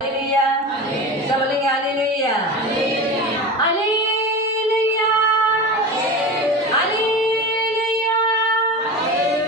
Hallelujah. सब बोलेंगे hallelujah. Hallelujah. Hallelujah.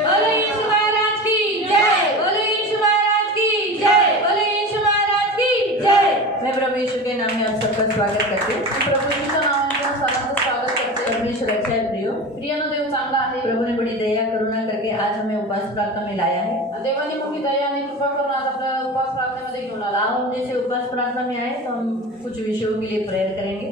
बोलो यीशु महाराज की जय। बोलो यीशु महाराज की जय। बोलो यीशु महाराज की जय। मैं प्रभु यीशु के नाम में आप सबका स्वागत करते हूँ। प्रभू यीशुच्या नावाने सर्वांचं स्वागत करते. परमेश्वर अच्छा है प्रियो। प्रियानो देव चांगला आहे. प्रभु ने बड़ी दया करुणा करके आज हमें उपवास प्रार्थना में लाया है। देवाने मोठी दया आणि कृपा करून आज आपल्याला उपवास प्रार्थनेमध्ये घेऊन आला. हम जैसे उपवास प्रार्थना में आए तो हम कुछ विषयों के लिए प्रेयर करेंगे।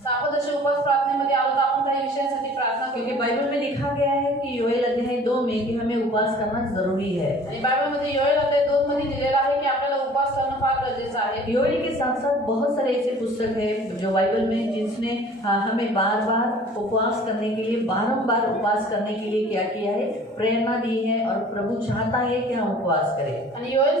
आपण जसे उपवास प्रार्थनेमध्ये आलो तर आपण काही विषयांसाठी प्रार्थना क्योंकि करू. बाइबल में लिखा गया है कि योएल अध्याय 2 में कि हमें उपवास करना जरूरी है। आणि बायबलमध्ये योएल अध्याय 2 मध्ये दिलेला आहे की आपल्याला उपवास करणं फार गरजेचं आहे. योएल के साथ साथ बहुत सारे ऐसे पुस्तक है जो बाइबल में जिसने हमें बार बार उपवास करने के लिए बारंबार उपवास करने के लिए क्या किया है, प्रेरणा दी है और प्रभु चाहता है कि हम उपवास करें। आणि योएल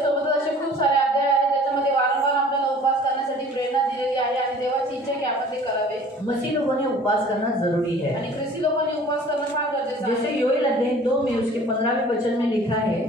सोबत असे खूप सारे अध्याय आहेत ज्याच्यामध्ये वारंवार आपल्याला उपवास करण्यासाठी प्रेरणा दिलेली आहे आणि देवाची इच्छा आहे की आपण ते करावे. मसीह लोगों ने उपवास करना जरूरी है। आणि ख्रिस्ती लोकांनी उपवास करणं फार गरजेचं जैसे आहे. योएल अध्याय 2 में उसके 15वें वचन में लिखा है,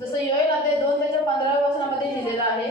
जसं योएल अध्याय 2 त्याच्या 15व्या वचनामध्ये लिहिलेलं आहे,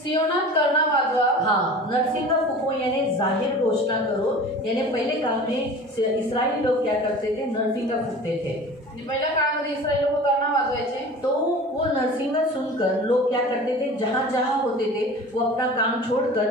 सियोनात कर्णा वाजवा. हाँ, नरसिंह फूको यानी जाहिर घोषणा करो। यानी पहले काल में इस्राएली लोग क्या करते थे, नरसिंह फूकते थे। आणि पहिल्या काळामध्ये इस्रायल लोक कर्णा वाजवायचे. तो वो नरसिंह सुनकर लोग क्या करते थे, जहाँ जहाँ होते थे वो अपना काम छोड़कर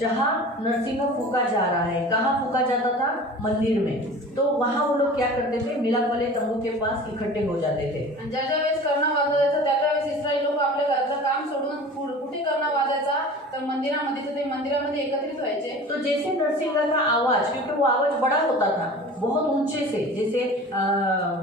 जहाँ नरसिंह फूका जा रहा है, कहाँ फूका जाता था, मंदिर में, तो वहाँ वो लोग क्या करते थे, मिलाप वाले तंबू के पास इकट्ठे हो जाते थे। आणि ज्या ज्या वेळेस कर्णा वाजवायचा त्या त्यावेळेस इस्रायल लोक आपल्या घरचं काम सोडून कुठे कर्णा वाजायचा तर मंदिरामध्ये, तर ते मंदिरामध्ये एकत्रित व्हायचे. तो जैसे नरसिंह का आवाज, क्योंकि वो आवाज बड़ा होता था, बहुत ऊंचे से, जैसे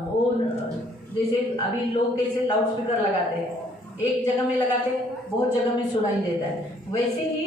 वो जैसे अभी लोग कैसे लाउड स्पीकर लगाते हैं, एक जगह में लगाते बहुत जगह में सुनाई देता है, वैसे ही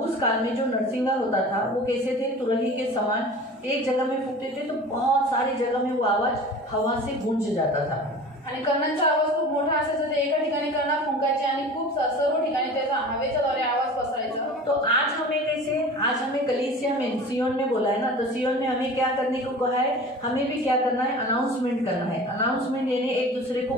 उस काल में जो नरसिंगा होता था वो कैसे थे, तुरही के समान एक जगह में फूकते थे तो बहुत सारी जगह में वो आवाज हवा से गूंज जाता था। आणि कर्णांचा आवाज खूप मोठा असायचा. ते एका ठिकाणी कर्णा फुंकायचे आणि खूप सर्व ठिकाणी त्याचा हवेच्या द्वारे आवाज पसरायचा. तो आज हमें कैसे, आज हमें कलीसिया में सियोन में बोला है ना, तो सियोन में हमें क्या करने को कहा है, हमें भी क्या करना है, अनाउंसमेंट करना है। अनाउंसमेंट यानी एक दूसरे को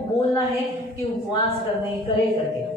बोलना है कि उपवास करे करके।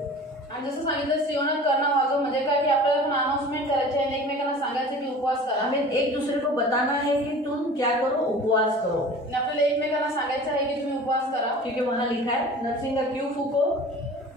आणि जसं सांगितलं सियोनात कर्णा वाजव म्हणजे काय की आपल्याला पण अनाउन्समेंट करायची आणि एकमेकांना सांगायचं की उपवास करा. हमें एक दूसरे को बताना है कि तुम क्या करो, उपवास करो। आणि आपल्याला एकमेकांना सांगायचं आहे की तुम्ही उपवास करा. क्योंकि वहाँ लिखा है नरसिंह क्यों फूको,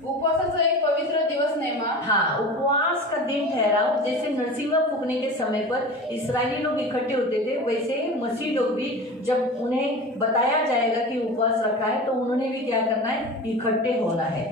उपवासाचा एक पवित्र दिवस नेमा. हाँ, उपवास का दिन ठहराओ। जैसे नरसिंह फूकने के समय पर इस्राएली लोग इकट्ठे होते थे, वैसे मसीह लोग भी जब उन्हें बताया जाएगा कि उपवास रखा है तो उन्होंने भी क्या करना है, इकट्ठे होना है।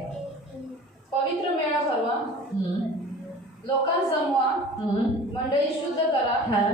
पवित्र मेळा भरवा, लोकांना जमवा, मंडळी शुद्ध करा, हाँ,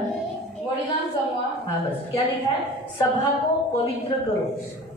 वडिलांना जमवा. हाँ, बस क्या लिखा है, सभा को पवित्र करो।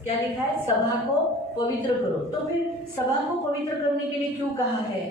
क्या लिखा है, सभा को पवित्र करो। तो फिर सभा को पवित्र करने के लिए क्यों कहा है?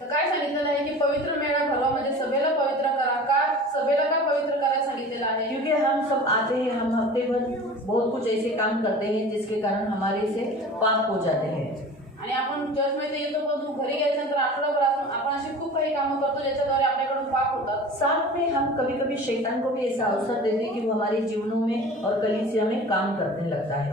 तर काय सांगितलेलं आहे की पवित्र मेळा भरवा म्हणजे सभेला पवित्र करा. का सभेला का पवित्र करायला सांगितलेलं आहे? क्योंकि हम सब आते हैं, हम हफ्ते भर बहुत कुछ ऐसे काम करते हैं जिसके कारण हमारे से पाप हो जाते हैं। आणि आपण चर्चमध्ये येतो पण घरी गेल्यानंतर आठवडाभर आपण अशी खूप काही कामं करतो ज्याच्याद्वारे आपल्याकडून पाप होतात. साथ में हम कभी कभी शैतान को भी ऐसा अवसर देते हैं कि वो हमारे जीवनों में और कलीसिया में काम करने लगता है।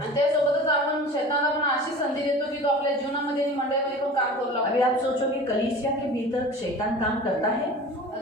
आणि त्यासोबतच आपण शैतानाला पण अशी संधी देतो की तो आपल्या जीवनामध्ये आणि मंडळामध्ये पण काम करू लागतो. अभी आप सोचोगे कलीसिया के भीतर शैतान काम करता है?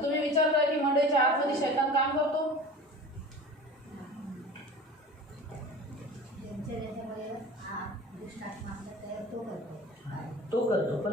तुम्ही विचार करा की मंडळाच्या आतमध्ये शैतान काम करतो. तो करतो, पण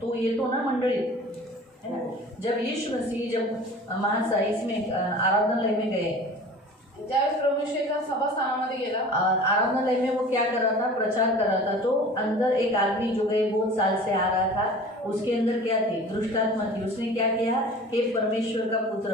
तो येतो ना मंडळीत, है ना। जब यीशु मसीह जब महासाई इसमें आराधनालय में गए, ज्यावेळेस प्रभू यीशु एका सभास्थानामध्ये गेला, आराधनालय में वो क्या कर रहा था, प्रचार कर रहा था, तो अंदर एक आदमी जो गए बहुत साल से आ रहा था, उसके अंदर क्या थी, दुष्टात्मा थी। उसने क्या किया, हे परमेश्वर का पुत्र,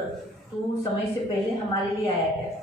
तू समय से पहले हमारे लिए आया क्या?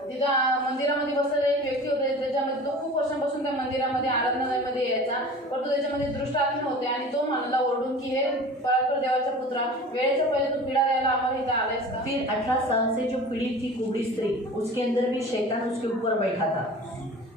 तिथं मंदिरामध्ये बसलेला एक व्यक्ती होता, त्याच्यामध्ये तो खूप वर्षांपासून त्या मंदिरामध्ये आराधनालयामध्ये यायचा, परंतु त्याच्यामध्ये दुष्ट आत्मा होते आणि तो म्हणाला ओरडून की हे परात्पर देवाचा पुत्रा, वेळेच्या पहिले तू पीडा द्यायला आम्हाला इथं आलायस का? फिर 18 साल से जो पीड़ित थी कुबड़ी स्त्री, उसके अंदर भी शैतान उसके ऊपर बैठा था।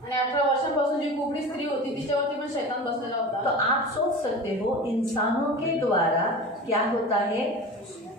आणि 18 वर्षांपासून जी कुबडी स्त्री होती तिच्यावरती पण शैतान बसलेला होता. तो आप सोच सकते हो इंसानों के द्वारा क्या होता है,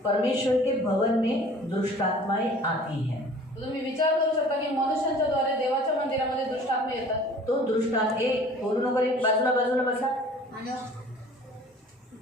परमेश्वर के भवन में दुष्ट आत्माएं आती हैं। तुम्ही विचार करू शकता की मनुष्यांच्या द्वारे देवाच्या मंदिरामध्ये दुष्ट आत्मा येतात. तो दुष्ट आत्मा, बोलू नको रे, बाजूला बसा,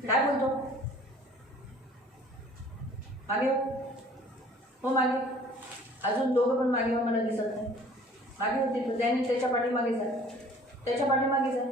काय बोलतो, मागे हो मागे. अजून दोघं पण मागे हो, मला दिसत नाही. मागे होते तर त्याने त्याच्या पाठीमागे जा, त्याच्या पाठीमागे जा.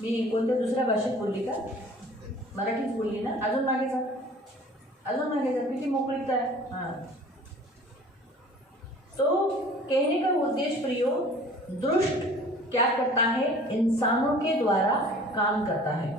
मी कोणत्या दुसऱ्या भाषेत बोलली का? मराठीच बोलली ना. अजून मागे जा, अजून मागे जा. किती मोकळीकता आहे. हाँ, तो कहने का उद्देश्य प्रियो, दुष्ट क्या करता है, इंसानों के द्वारा काम करता है.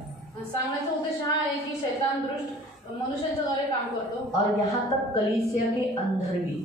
सांगण्याचा उद्देश हा आहे की शैतान दृष्ट मनुष्यांच्या द्वारे काम करतो. और यहाँ तक कलीसिया के अंदर भी.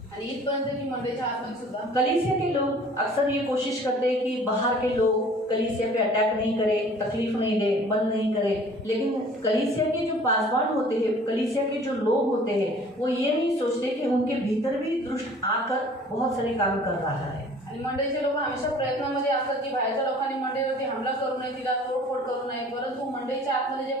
आणि इथपर्यंत की मंडळीच्या आतमध्ये सुद्धा कलीसिया के लोग अक्सर ये कोशिश करते हैं कि बाहर के लोग कलीसिया पे अटैक नहीं करें, तकलीफ नहीं दे, बंद नहीं करें. लेकिन कलीसिया के जो पासवान होते हैं, कलीसिया के जो लोग होते हैं, वो ये नहीं सोचते कि उनके भीतर भी दुष्ट आकर बहुत सारे काम कर रहा है. आणि मंडळीचे लोक हमेशा प्रयत्नामध्ये असतात की बाहेरच्या लोकांनी मंडळीवरती हमला करू नये, तिला तोडफोड करू नये. परंतु मंडळीच्या आतमध्ये जे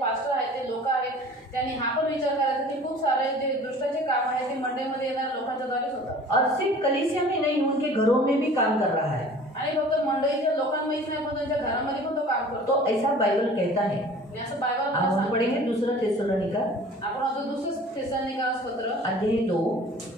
पास्टर आहेत, ते लोक आहेत, त्यांनी हा पण विचार करायचा की खूप सारे जे दुष्टाचे काम आहे ते मंडळीमध्ये येणाऱ्या लोकांच्या द्वारेच होतात. और सिर्फ कलीसिया में नहीं, उनके घरों में भी काम कर रहा है. आणि फक्त मंडळीच्या लोकांमध्येच नाही पण त्यांच्या घरामध्ये पण तो काम करतो. तो ऐसा बाइबल कहता है. आणि असं बायबल अब हम पढ़ेंगे दूसरा थेसलोनिका आपण आता दुसरं थेसलोनिका पत्र अध्याय 2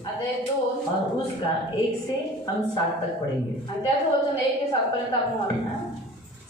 अध्याय 2 और उसका 1 से हम 7 तक पढ़ेंगे. आणि त्याचं वचन 1 ते 7 पर्यंत आपण वाचणार.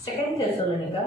सेकंड थेसलोनिका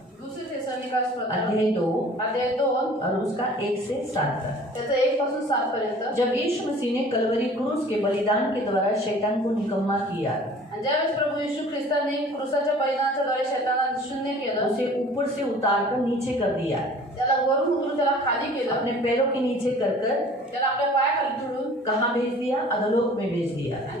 दुसरी थेसलोनिका पत्र अध्याय 2 अध्याय 2 और उसका 1 से 7 तक. त्याचं 1 पासून 7 पर्यंत. जब यीशु मसीह ने कलवरी क्रूस के बलिदान के द्वारा शैतान को निकम्मा किया, आणि ज्यावेळेस प्रभू येशू ख्रिस्ताने क्रूसाच्या बलिदानाच्या द्वारे शैतानाला शून्य केलं, उसे ऊपर से उतार कर नीचे कर दिया, त्याला वरून उतरून त्याला खाली केलं, अपने पैरों के नीचे कर त्याला आपल्या पायाखाली ठेवून कहाँ भेज दिया? अधोलोक में भेज दिया. आणि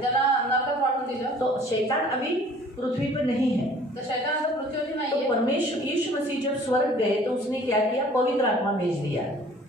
त्याला नरकात पाठवून दिलं. तो शैतान अभी पृथ्वी पर नहीं है. तर शैतान आता पृथ्वीवरती तो नाहीये. परमेश्वर यीशु मसीह जब स्वर्ग गए तो उसने क्या किया? पवित्र आत्मा भेज दिया.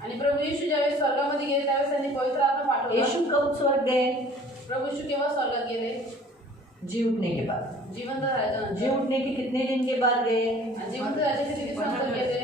आणि प्रभू येशू ज्यावेळेस स्वर्गामध्ये गेले त्यावेळेस त्यांनी पवित्र आत्मा पाठवला. यीशु कब स्वर्ग गए? प्रभू येशू केव्हा स्वर्गात गेले? जी उठने के बाद. जिवंत राहायच्यानंतर. जी उठने के कितने दिन के बाद गए? आणि जिवंत राहायचे किती दिवसानंतर गेले?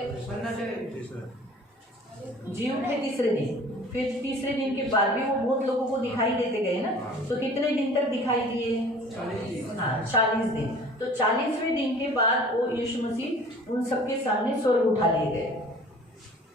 जी उठे तीसरे दिन. फिर तीसरे दिन के बाद भी वो बहुत लोगों को दिखाई देते गए ना. तो कितने दिन तक दिखाई दिए? 40 दिन. तो 40वें दिन के बाद वो यीशु मसीह उन सबके सामने स्वर्ग उठा लिए गए.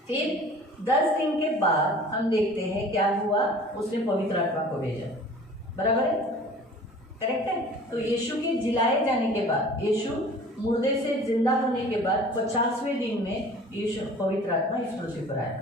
फिर 10 दिन के बाद हम देखते हैं क्या हुआ. उसने पवित्र आत्मा को भेजा. बराबर है? करेक्ट है? तो यीशु के जिलाए जाने के बाद, यीशु मुर्दे से जिंदा होने के बाद 50वें दिन में यीशु पवित्र आत्मा इस पृथ्वी पर आया.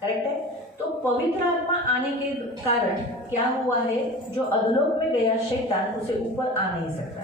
करेक्ट है? तो पवित्र आत्मा आने के कारण क्या हुआ है? जो अधोलोक में गया शैतान, उसे ऊपर आ नहीं सकता.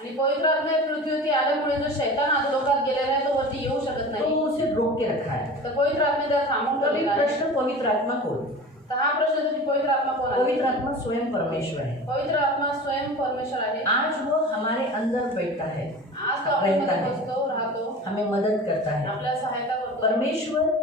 आणि पवित्र आत्मा पृथ्वीवरती आल्यामुळे जो शैतान अधोलोकात गेलेला आहे तो वरती येऊ शकत तो नाही. वो उसे रोक के रखा है. तर पवित्र आत्मा त्याला थांबवून तो अभी ठेवलेला आहे. प्रश्न, पवित्र आत्मा कौन? तर हा प्रश्न आहे की पवित्र आत्मा कोण आहे? पवित्र आत्मा स्वयं परमेश्वर है. पवित्र आत्मा स्वयं परमेश्वर आहे. आज वो हमारे अंदर बैठता है, आज तो रहता आपल्यामध्ये है, बसतो, राहतो, हमें मदद करता है. आपल्याला सहायता करतो. परमेश्वर,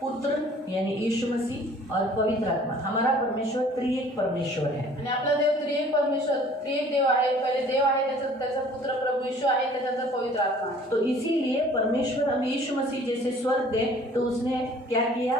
पुत्र यानी यीशु मसीह और पवित्र आत्मा, हमारा परमेश्वर त्रिएक परमेश्वर है. आणि आपला देव त्रिएक परमेश्वर, त्रिएक देव आहे. पहिले देव आहे, त्याचा पुत्र प्रभु यीशु आहे, त्याच्यानंतर पवित्र आत्मा आहे. तो इसीलिए परमेश्वर, अब यीशु मसीह जैसे स्वर्ग गए तो उसने क्या किया?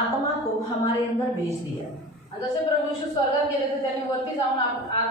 आत्मा को हमारे अंदर भेज दिया. आणि जसे प्रभु यीशु स्वर्गात गेले तर त्यांनी वरती जाऊन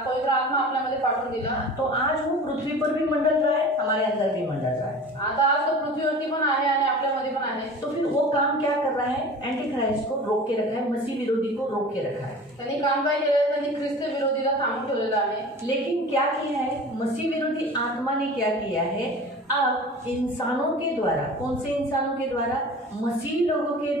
पवित्र आत्मा आपल्यामध्ये पाठवून दिला. तो आज वो पृथ्वी पर भी मंडल रहा है, हमारे अंदर भी मंडल रहा है. आता आज तो पृथ्वीवरती पण आहे आणि आपल्यामध्ये पण आहे. तो फिर वो काम क्या कर रहा है? एंटी क्राइस्ट को रोक के रखा है, मसीह विरोधी को रोक के रखा है. त्यांनी काम काय केलं? त्यांनी ख्रिस्त विरोधीला थांबून ठेवलेलं आहे. लेकिन क्या किया है? मसीह विरोधी आत्मा ने क्या किया है? अब इंसानों के द्वारा, कौन से इंसानों के द्वारा? मसीह लोगों के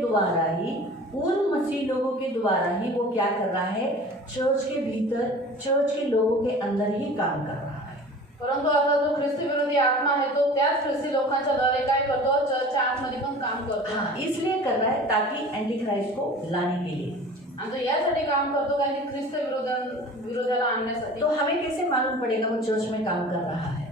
द्वारा ही, उन मसीह लोगों के द्वारा ही वो क्या कर रहा है? चर्च के भीतर, चर्च के लोगों के अंदर ही काम कर रहा है. परंतु आता जो ख्रिस्त विरोधी आत्मा आहे तो त्याच ख्रिस्ती लोकांच्या द्वारे काय करतो? चर्चच्या आतमध्ये पण काम करतो. हाँ, इसलिए कर रहा है ताकि एंटी क्राइस्ट को लाने के लिए. आणि तो यासाठी काम करतो कारण की ख्रिस्त विरोधाला आणण्यासाठी. तो हमें कैसे मालूम पड़ेगा वो चर्च में काम कर रहा है?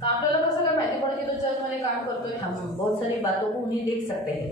तर आपल्याला कसं काय माहिती पडते की तो चर्चमध्ये काम करतोय? हम बहुत सारी बातों को उन्हें देख सकते हैं.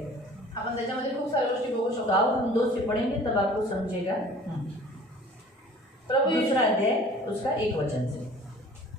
आपण त्याच्यामध्ये खूप साऱ्या गोष्टी बघू तो शकतो. आओ हम 2 से पढ़ेंगे तब आपको समझेगा. प्रभु येशू, दूसरा अध्याय उसका 1 वचन से.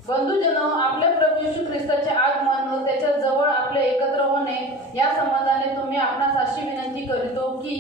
बंधुजनो, आपल्या प्रभू येशू ख्रिस्ताचे आगमन व त्याच्या जवळ आपले एकत्र होणे या संबंधाने तुम्ही आपणास अशी विनंती करीतो की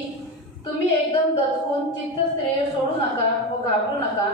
तुम्ही एकदम दचकून चित्तस्त्रिय सोडू नका व घाबरू नका.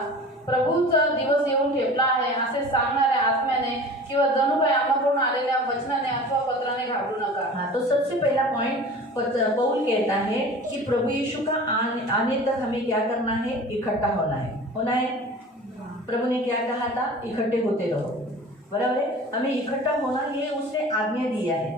प्रभूचा दिवस येऊन ठेपला आहे असे सांगणाऱ्या आत्म्याने किंवा जणू काही आम्हाकडून आलेल्या वचनाने अथवा पत्राने घाबरू नका. हाँ, तो सबसे पहला पॉइंट पौल कहता है कि प्रभु यीशु का आने तक हमें क्या करना है, इकट्ठा होना है। प्रभु ने क्या कहा था, इकट्ठे होते रहो, बराबर है। हमें इकट्ठा होना ये उसने आज्ञा दिया है।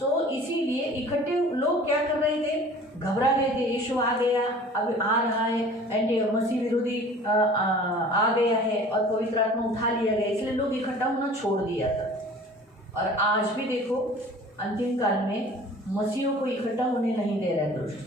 तो इसीलिए इकट्ठे लोग क्या कर रहे थे, घबरा गए थे, यीशु आ गया, अब आ रहा है, एंटी मसीह विरोधी आ गया है और पवित्र आत्मा उठा लिया गया, इसलिए लोग इकट्ठा होना छोड़ दिया था। और आज भी देखो अंतिम काल में मसीहों को इकट्ठा होने नहीं दे रहा है दुष्ट।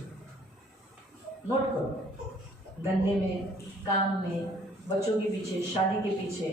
नोट करो, धंधे में, काम में, बच्चों के पीछे, शादी के पीछे,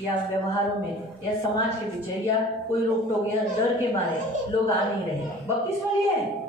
या व्यवहारों में, या समाज के पीछे, या कोई रोक टोक या डर के मारे लोग आ नहीं रहे। बपतिस्मा लिया है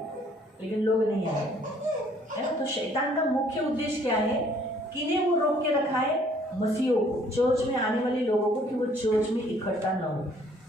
लेकिन लोग नहीं आए, है ना। तो शैतान का मुख्य उद्देश्य क्या है, किन्हें वो रोक के रखा है, मसीहों को, चर्च में आने वाले लोगों को, कि वो चर्च में इकट्ठा न हो।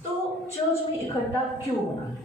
तो चर्च में इकट्ठा क्यों होना है,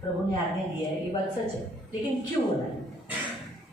प्रभु ने आज्ञा दिया है, ये बात सच है, लेकिन क्यों होना है?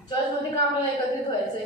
चर्च मध्ये का आम्हाला एकत्रित व्हायचंय?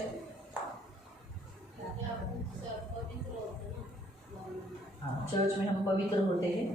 हाँ, चर्च में हम पवित्र होते हैं।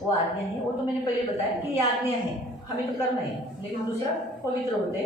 वो आज्ञा है, वो तो मैंने पहले बताया कि ये आज्ञा है, हमें तो करना है। लेकिन दूसरा, पवित्र होते,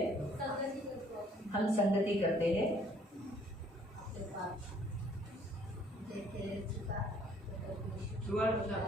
हम संगति करते हैं,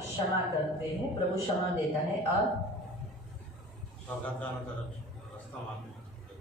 क्षमा करते हैं, प्रभु क्षमा देता है, और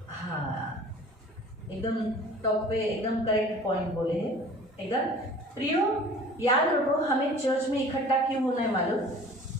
हाँ, एकदम टॉप पे, एकदम करेक्ट पॉइंट बोले हैं एकदम। प्रियो, याद रखो, हमें चर्च में इकट्ठा क्यों होना है मालूम?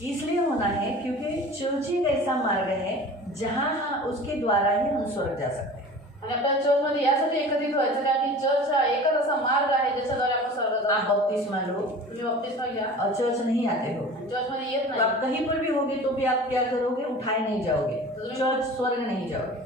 इसलिए होना है क्योंकि चर्च एक ऐसा मार्ग है जहाँ उसके द्वारा ही हम स्वर्ग जा सकते हैं। आणि आपल्या चर्च मध्ये यासाठी एकत्रित व्हायचं कारण की चर्च हा एकच असा मार्ग आहे ज्याच्याद्वारे आपण स्वर्गात जाऊ। आप बपतिस्मा लो, तुम्ही बपतिस्मा घ्या और चर्च नहीं आते हो, चर्च मध्ये येत तो नाही, आप कहीं पर भी होगे तो भी आप क्या करोगे, उठाए नहीं जाओगे, चर्च स्वर्ग नहीं जाओगे।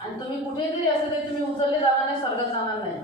आणि तुम्ही कुठे जरी असेल तरी तुम्ही उचलले जाणार नाही, स्वर्गात जाणार नाही।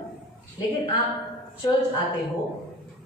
लेकिन आप चर्च आते हो,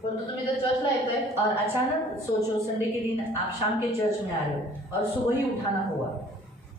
परंतु तुम्ही जर चर्चला येताय और अचानक सोचो संडे के दिन आप शाम के चर्च में आ रहे हो और सुबह ही उठाना हुआ,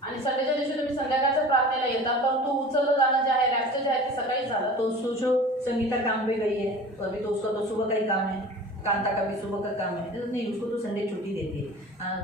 आणि संडेच्या दिवशी तुम्ही संध्याकाळच्या प्रार्थनेला येता, परंतु उचललं जाणं जे आहे, रॅप्चर जे आहे ते सकाळी झालं। तो सोचो संगीता काम पे गई है, तो अभी तो उसका तो सुबह का ही काम है, कांता का भी सुबह का काम है, नहीं उसको तो संडे छुट्टी देती है,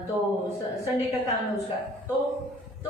तो संडे का काम है उसका, तो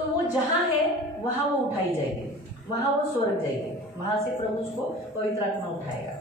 वो जहाँ है वहाँ वो उठाई जाएगी, वहाँ वो स्वर्ग जाएगी, वहाँ से प्रभु उसको पवित्र आत्मा उठाएगा।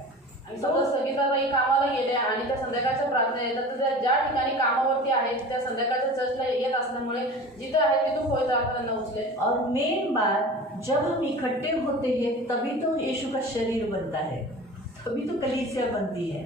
आणि समजा संगीताबाई कामाला गेल्या आणि त्या संध्याकाळच्या प्रार्थना येतात, तर ज्या ठिकाणी कामावरती आहेत त्या संध्याकाळच्या चर्चला येत असल्यामुळे जिथे आहे तिथून पवित्र आत्मा उचले। और मेन बात, जब हम इकट्ठे होते हैं तभी तो यीशु का शरीर बनता है, तभी तो कलीसिया बनती है।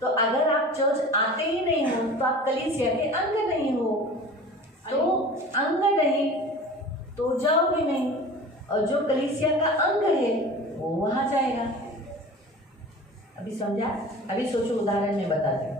तो अगर आप चर्च आते ही नहीं हो तो आप कलीसिया के अंग नहीं हो, तो अंग नहीं तो जाओगे नहीं, और जो कलीसिया का अंग है वो वहाँ जाएगा। अभी समझा? अभी सोचो, उदाहरण में बताते हैं,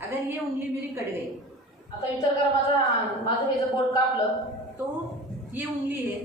अगर ये उंगली मेरी कट गई, आता विचार करा, माझं हे जर बोट कापलं, तो ये उंगली है,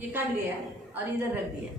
ये कट गया और इधर रख दिया,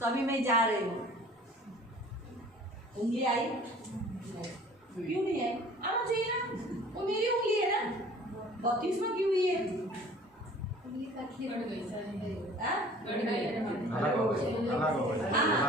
तो अभी मैं जा रही हूँ, उंगली आई? क्यों नहीं आई? आना चाहिए ना, वो मेरी उंगली है ना, बपतिस्मा की हुई है, हाँ,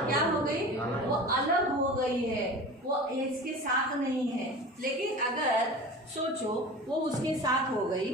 क्या हो गई? वो अलग हो गई है, वो इसके साथ नहीं है। लेकिन अगर सोचो वो उसके साथ हो गई,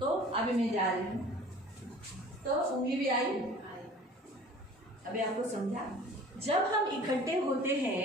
तो अभी मैं जा रही हूँ, तो उंगली भी आई। अभी आपको समझा? जब हम इकट्ठे होते हैं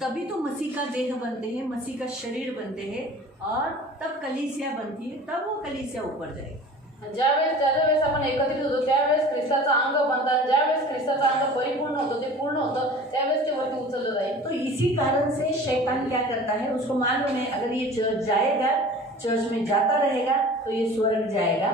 तभी तो मसीह का देह बनते हैं, मसीह का शरीर बनते हैं, और तब कलीसिया बनती है, तब वो कलीसिया ऊपर जाएगी। ज्यावेळेस आपण एकत्रित होतो त्यावेळेस ख्रिस्ताचा अंग बनतात, ज्यावेळेस ख्रिस्ताचा अंग परिपूर्ण होतो, ते पूर्ण होतं, त्यावेळेस ते वरती उचललं जाईल। तो इसी कारण से शैतान क्या करता है, उसको मालूम है अगर ये चर्च जाएगा, चर्च में जाता रहेगा तो ये स्वर्ग जाएगा,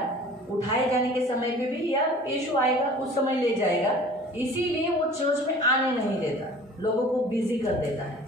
उठाए जाने के समय पे भी, या यीशु आएगा उस समय ले जाएगा, इसीलिए वो चर्च में आने नहीं देता, लोगों को बिजी कर देता है।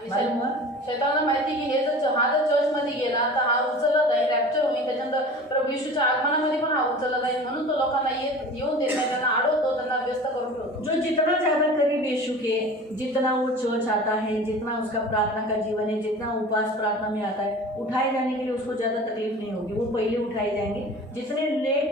मालूम हुआ? शैतानाला माहिती की हे जर हा जर चर्च मध्ये गेला तर हा उचलला जाईल, रॅप्चर होईल, त्याच्यानंतर प्रभू येशूच्या आगमनामध्ये पण हा उचलला जाईल, म्हणून तो लोकांना येऊन देत नाही, त्यांना अडवतो, त्यांना व्यस्त करून ठेवतो। जो जितना ज्यादा करीब यीशु के, जितना वो चर्च आता है, जितना उसका प्रार्थना का जीवन है, जितना उपवास प्रार्थना में आता है, उठाए जाने के लिए उसको ज़्यादा तकलीफ नहीं होगी, वो पहले उठाए जाएंगे। जितने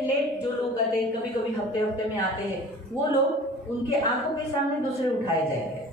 लेट जो लोग आते हैं, कभी कभी हफ्ते में आते हैं, वो लोग उनके आंखों के सामने दूसरे उठाए जाएंगे।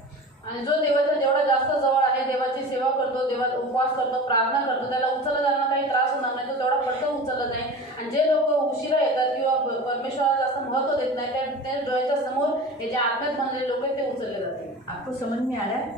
आणि जो देवाच्या जेवढा जास्त जवळ आहे, देवाची सेवा करतो, देवाचा उपवास करतो, प्रार्थना करतो, त्याला उचलला जाणार काही त्रास होणार नाही, तो तेवढा पटकन उचलला नाही. आणि जे लोक उशिरा येतात किंवा परमेश्वराला जास्त महत्त्व देत नाही, त्या डोळ्याच्या समोर हे जे आत्म्यात बनलेले लोक आहेत ते उचलले जातील. आपको समझ में आ रहा है?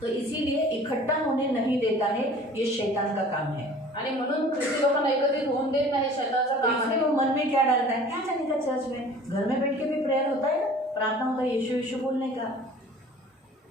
तो इसीलिए इकट्ठा होने नहीं देता है, ये शैतान का काम है। आणि म्हणून ख्रिस्ती लोकांना एकत्रित होऊन देत नाही, शैतानाचं काम इसलिए आहे. वो मन में क्या डालता है, क्या जाने का चर्च में, घर में बैठ के भी प्रेयर होता है ना, प्रार्थना होता है यीशु यीशु बोलने का।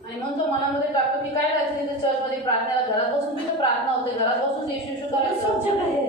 आणि म्हणून तो मनामध्ये टाकतो की काय करायचं तिथे चर्चमध्ये प्रार्थनेला, घरात बसून तिथे प्रार्थना होते, घरात बसून येशू येशू सब करायचं. जगह है।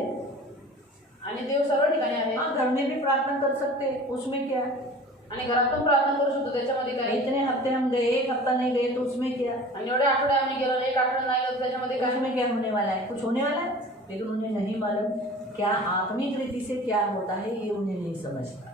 आणि देव सर्व ठिकाणी आहे. हाँ, घर में भी प्रार्थना कर सकते हैं, उसमें क्या? आणि घरात पण प्रार्थना करू शकतो, त्याच्यामध्ये काय. इतने हफ्ते हम गए, एक हफ्ता नहीं गए तो उसमें क्या? आणि एवढे आठवडे आम्ही गेलो, एक आठवडा नाही गेलो, त्याच्यामध्ये काय. उसमें क्या होने वाला है? कुछ होने वाला है, लेकिन उन्हें नहीं मालूम क्या आत्मिक रीति से क्या होता है, ये उन्हें नहीं समझता।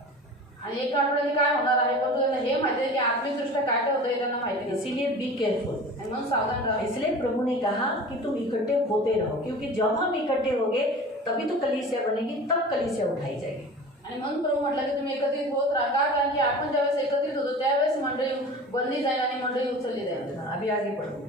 आणि एक आठवड्याने काय होणार आहे, पण त्यांना हे माहिती आहे की आत्मिक दृष्ट्या काय काय होतं हे त्यांना माहिती नाही. इसीलिए बी केयरफुल। आणि म्हणून सावधान राहा. इसलिए प्रभु ने कहा कि तुम इकट्ठे होते रहो, क्योंकि जब हम इकट्ठे होंगे तभी तो कलीसिया बनेगी, तब कलीसिया उठाई जाएगी। आणि म्हणून प्रभू म्हटलं की तुम्ही एकत्रित होत राहा. का? कारण की आपण ज्यावेळेस एकत्रित होतो त्यावेळेस मंडळी बनली जाईल आणि मंडळी उचलली जाईल. अभी आगे पढ़ो।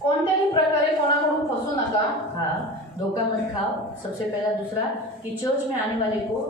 कोणत्याही प्रकारे कोणाकडून फसू नका. हाँ, धोखा मत खाओ। सबसे पहला। दूसरा कि चर्च में आने वाले को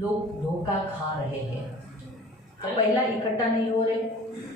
लोग धोखा खा रहे हैं। तो पहला, इकट्ठा नहीं हो रहे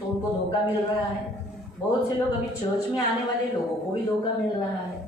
तो उनको धोखा मिल रहा है। बहुत से लोग अभी चर्च में आने वाले लोगों को भी धोखा मिल रहा है।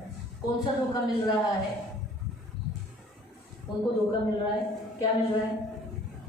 कौन सा धोखा मिल रहा है? उनको धोखा मिल रहा है, क्या मिल रहा है?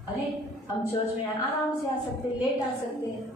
अरे हम चर्च में आराम से आ सकते, लेट आ सकते हैं,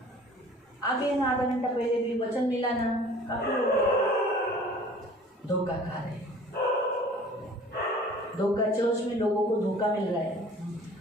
आ गए ना आधा घंटा पहले भी, वचन मिला ना, काफी हो गया। धोखा खा रहे हैं। धोखा, चर्च में लोगों को धोखा मिल रहा है।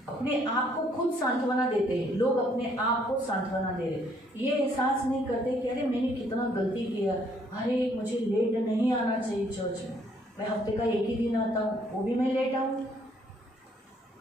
अपने आप को खुद सांत्वना देते हैं लोग, अपने आप को सांत्वना दे रहे, ये एहसास नहीं करते कि अरे मैंने कितना गलती किया, अरे मुझे लेट नहीं आना चाहिए चर्च में, मैं हफ्ते का एक ही दिन आता हूँ, वो भी मैं लेट आऊँ,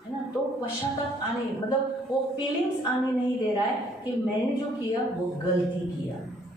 है ना। तो पश्चाताप आने, मतलब वो फीलिंग्स आने नहीं दे रहा है कि मैंने जो किया वो गलती किया।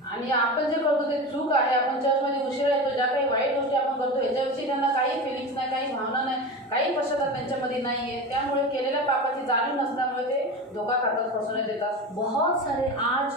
आणि आपण जे करतो ते चूक आहे. आपण चर्चमध्ये उशिरा येतो, ज्या काही वाईट गोष्टी आपण करतो याच्याविषयी त्यांना काही फिलिंग्स नाही, काही भावना नाही, काही पश्चाताप त्यांच्यामध्ये नाही आहे. त्यामुळे केलेल्या पापाची जाणीव नसल्यामुळे ते धोका खातात, फसवण्यात येतात. बहुत सारे आज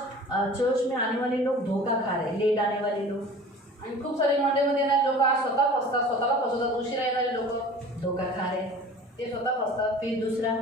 चर्च में आने वाले लोग धोखा खा रहे हैं, लेट आने वाले लोग। आणि खूप सारे मंडळीमध्ये येणारे लोक आज स्वतः फसतात, स्वतःला फसवतात. उशिरा येणारे लोक धोखा खा रहे हैं। ते स्वतः फसतात. फिर दूसरा,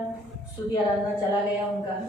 स्तुति आराधना चला गया उनका,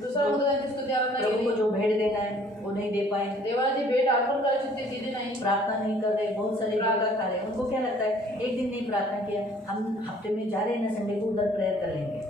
दुसरा मुद्दा त्यांची स्तुती आराधना प्रभु को केली, जो भेंट देना है वो नहीं दे पाए, देवाला जी भेट अर्पण करायची ती दिली नाही, प्रार्थना नहीं कर रहे, बहुत सारे धोखा खा रहे हैं। उनको क्या लगता है, एक दिन नहीं प्रार्थना किया, हम हफ्ते में जा रहे हैं ना, संडे को उधर प्रेयर कर लेंगे।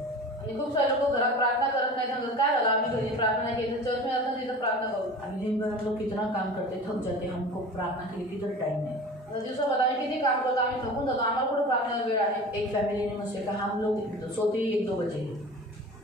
आणि खूप सारे लोक घरात प्रार्थना करत नाही, सांगतात काय झालं आम्ही घरी प्रार्थना केली, चर्च में जातो तिथं प्रार्थना करू. अभी दिन भर हम लोग कितना काम करते, थक जाते, हमको प्रार्थना के लिए किधर टाइम है। आता दिवसाभर आम्ही किती काम करतो, आम्ही थकून जातो, आम्हाला कुठे प्रार्थनेला वेळ आहे. एक फैमिली ने मुझसे कहा हम लोग सोते ही 1-2 बजे,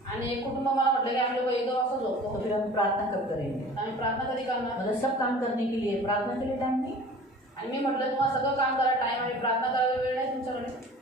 आणि एक कुटुंब मला म्हटलं की आम्ही लोक 1-2 वाजता तो झोपतो, फिर हम प्रार्थना कब करेंगे? आम्ही प्रार्थना कधी करणार. मतलब सब काम करने के लिए, प्रार्थना के लिए टाइम नहीं। आणि मी म्हटलं तुम्हाला सगळं काम करायला टाइम आहे, प्रार्थना करायला वेळ नाही तुमच्याकडे.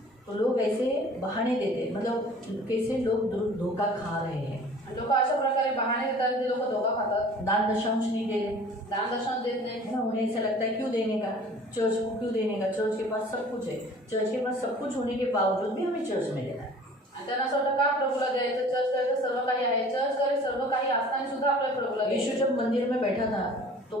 तो लोग ऐसे बहाने देते, मतलब कैसे लोग धोखा खा रहे हैं। लोक अशा प्रकारे बहाणे देतात, ते लोक धोका खातात, दान दशांश नहीं दे रहे, दान दर्शन देत नाही. है ना। उन्हें ऐसा लगता है क्यों देने का, चर्च को क्यों देने का, चर्च के पास सब कुछ है, चर्च के पास सब कुछ होने के बावजूद भी हमें चर्च में देना है। आणि त्यांना असं वाटतं का प्रभूला द्यायचं, चर्च करायचं, सर्व काही आहे, चर्च करे सर्व काही असताना सुद्धा आपल्याला प्रभूला यीशु द्यायचं. जब मंदिर में बैठा था तो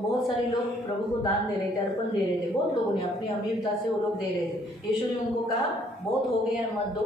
बहुत सारे लोग प्रभु को दान दे रहे थे, अर्पण दे रहे थे, बहुत लोगों ने अपनी अमीरता से वो लोग दे रहे थे। यीशु ने उनको कहा बहुत हो गया, मत दो।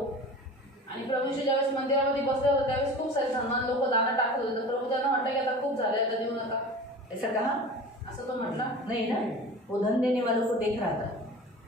आणि प्रभूशी ज्यावेळेस मंदिरामध्ये बसले होते त्यावेळेस खूप सारे सन्मान लोक दाना टाकत होते. प्रभू त्यांना म्हटलं की आता खूप झाले, आता देऊ नका, ऐसा कहा असं तो म्हटला. नहीं ना, वो धन देने वालों को देख रहा था।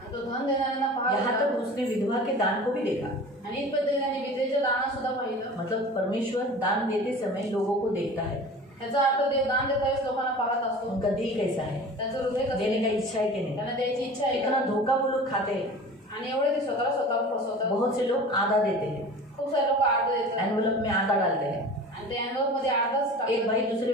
आणि तो धन देणाऱ्यांना पाहत यहाँ होता. तक उसने विधवा के दान को भी देखा। आणि इतपत त्याने विधेचं दान सुद्धा पाहिलं. मतलब परमेश्वर दान देते समय लोगों को देखता है, त्याचा अर्थ देव दान देता वेळेस लोकांना पाहत असतो, उनका दिल कैसा है, त्यांचं हृदय कसं देने आहे, का इच्छा है कि नहीं। त्यांना द्यायची इच्छा आहे इतना का. धोखा वो लोग खाते हैं। आणि एवढे ते स्वतःला फसवतात. बहुत से लोग आधा देते हैं, खूप सारे लोक अर्ध देतात एनवलप में आधा डालते हैं। आणि ते एनवलप मध्ये अर्धाच टाकतात. एक भाई दूसरे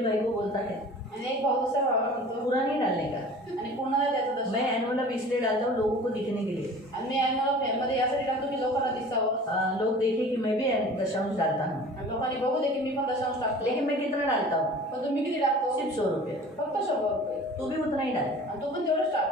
भाई को बोलता है आणि एक भाऊ दुसऱ्या भावाला म्हणतो पूरा नहीं डालने का, आणि पूर्ण नाही त्याचं दर्शन. मैं एनवलप इसलिए डालता हूँ लोगों को दिखने के लिए, आणि मी एनवलप मध्ये यासाठी टाकतो की लोकांना दिसावं, लोग देखें कि मैं भी दशांश डालता हूँ। आणि लोकांनी बघू दे की मी पण दशांश टाकतो. लेकिन मैं कितना डालता हूँ, पण तुम्ही किती टाकतो, सिर्फ 100 रुपये। फक्त 100 रुपये. तू भी उतना ही डाल, आणि तू पण तेवढंच टाक,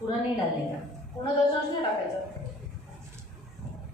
पूरा नहीं डालने का। पूर्ण दशांश नाही टाकायचं.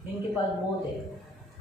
इनके पास बहुत है,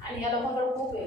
आणि या लोकांकडे खूप आहे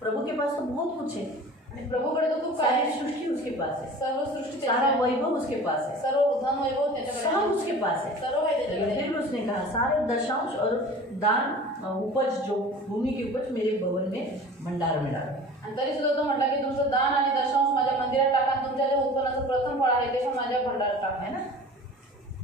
प्रभु के पास तो बहुत कुछ है, आणि प्रभूकडे तर खूप काय सारी आहे. सृष्टि उसके पास है, सर्व सृष्टी सारा त्याच्याकडे आहे. वैभव उसके पास है, सर्व धन वैभव त्याच्याकडे सब आहे. उसके पास है। सर्व आहे लेकिन त्याच्याकडे. फिर भी उसने कहा सारे दशांश और दान उपज जो भूमि की उपज मेरे भवन में भंडार में डालो। आणि तरी सुद्धा तो म्हटला की तुमचं दान आणि दशांश माझ्या मंदिरात टाका आणि तुमच्या जे उत्पन्नाचं प्रथम फळ आहे ते पण माझ्या भंडारात टाका. है ना।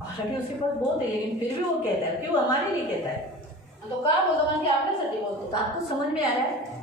हालांकि उसके पास बहुत है, लेकिन फिर भी वो कहता है, क्यों हमारे लिए कहता है। आणि तो का बोलतो कारण की आपल्यासाठी बोलतो. तो आपको समझ में आ रहा है,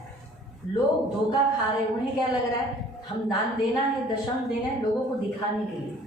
लोग धोखा खा रहे, उन्हें क्या लग रहा है हम दान देना है, दशम देना है लोगों को दिखाने के लिए।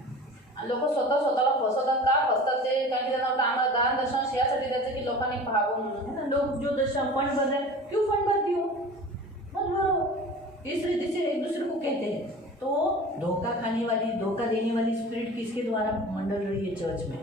आणि लोक स्वतःला फसवतात. का फसतात ते कारण की त्यांना वाटतं आम्हाला दान दशांश यासाठी द्यायचं की लोकांनी पाहावं म्हणून. है ना। लोग जो दशम फंड भर रहे हैं, क्यों फंड भरती हो, मत भरो, इस रीति से एक दूसरे को कहते हैं। तो धोखा खाने वाली, धोखा देने वाली स्पिरिट किसके द्वारा मंडल रही है चर्च में,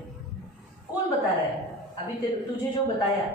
कौन बता रहा है। अभी तुझे जो बताया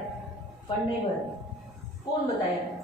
फंड नहीं भर, कौन बताया।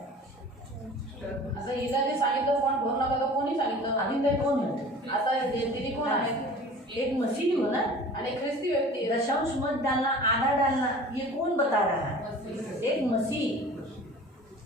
आता हिला जे सांगितलं कोण भरू नका तर कोणी सांगितलं. अभी तक कौन है, आता दिदी कोण आहे. एक मसीही हो ना। आणि ख्रिस्ती व्यक्ती आहे. दशांश मत डालना, आधा डालना, ये कौन बता रहा है, एक मसीह।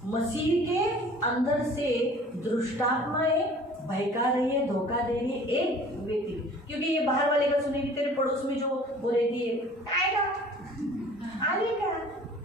मसीह के अंदर से दृष्टात्माएं बहका रही है, धोखा दे रही है एक व्यक्ति, क्योंकि ये बाहर वाले का सुनेगी, तेरे पड़ोस में जो वो रहती है आएगा आएगा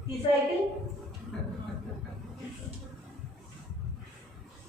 ती सायकल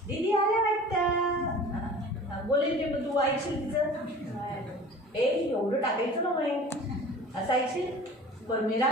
दीदी आल्या वाटतं, बोले ते तू ऐकशील तिचं, ए एवढं टाकायचं ना मग असं ऐकशील। पर मेरा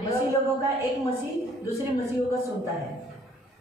मसीह लोगों का एक मसीह दूसरे मसीहों का सुनता है।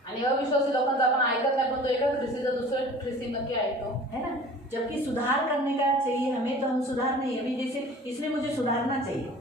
आणि अविश्वासी लोकांचा आपण ऐकत नाही, पण तो एका ख्रिस्तीचा दुसरा ख्रिस्ती नक्की ऐकतो, है ना। जबकि सुधार करने का चाहिए हमें, तो हम सुधार नहीं, अभी जैसे इसने मुझे सुधारना चाहिए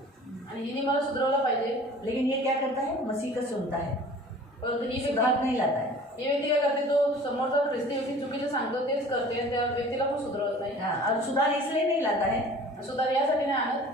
आणि हिने मला सुधारवलं पाहिजे, लेकिन ये क्या करता है, मसीह का सुनता है, परंतु ही सुधार व्यक्ती नहीं लाता है। ही व्यक्ती काय करते, जो समोरचा ख्रिस्ती व्यक्ती चुकीचं सांगतो तेच करते आणि त्या व्यक्तीला पण सुधारवत नाही. हाँ, और सुधार इसलिए नहीं लाता है, सुधार यासाठी नाही आणत.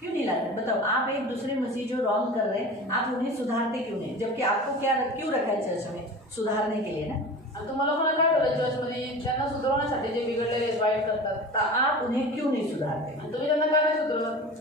क्यों नहीं लाते बताओ। आप एक दूसरे मसीह जो रॉन्ग कर रहे हैं, आप उन्हें सुधारते क्यों नहीं, जबकि आपको क्या क्यों रखा है चर्च में, सुधारने के लिए ना। आणि तुम्हाला पण काय ठेवलं चर्चमध्ये, त्यांना सुधारवण्यासाठी जे बिघडलेले वाईट करतात, तो आप उन्हें क्यों नहीं सुधारते। आणि तुम्ही त्यांना काय नाही सुधारवत.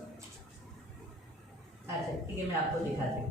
अच्छा ठीक है, मैं आपको दिखाती हूँ।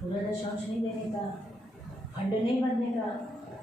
पूरा दशांश नहीं देने का, फंड नहीं भरने का,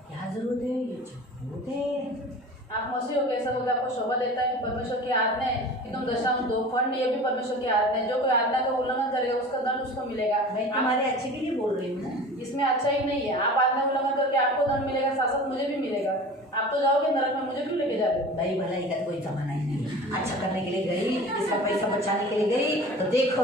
क्या जरूरत है, ये जरूरत है। आप मसीह हो कैसा बोलते, आपको शोभा देता है कि परमेश्वर की आज्ञा है कि तुम दशांश दो, फंड ये भी परमेश्वर की आज्ञा है. जो कोई आज्ञा का उल्लंघन करेगा उसका दंड उसको मिलेगा. मैं तुम्हारे अच्छे के लिए बोल रही हूँ ना, इसमें अच्छा ही नहीं है. आप आज्ञा उल्लंघन करके आपको दंड मिलेगा, साथ साथ मुझे भी मिलेगा. आप तो जाओगे नरक में, मुझे क्यों लेके जा रहे हो. दही भलाई का कोई जमाना ही नहीं है। अच्छा करने के लिए गई, इसका पैसा बचाने के लिए गई, तो देखो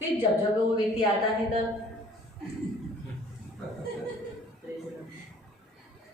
फिर जब जब वो व्यक्ति आता है तब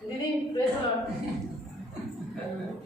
दीदी प्रेस लॉर्ड,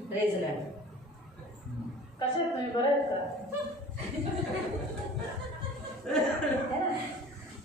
प्रेज लॉर्ड। कसे आहेत तुम्ही, बरे आहेत का. है ना?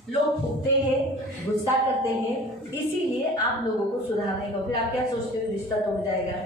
लोग फूकते हैं, गुस्सा करते हैं, इसीलिए आप लोगों को सुधारने को, फिर आप क्या सोचते हो, रिश्ता टूट जाएगा।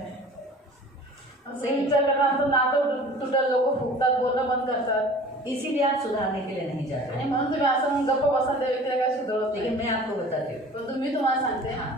सही विचार करता तो नातं तुटल, लोक फुकतात, बोलणं बंद करतात, इसीलिए आप सुधारने के लिए नहीं जाते। आणि म्हणून तुम्ही असं मग गप्प बसा, त्या व्यक्तीला काय सुधारत लेकिन नाही. मैं आपको बताती हूँ, पण तुम्ही तुम्हाला सांगते. हाँ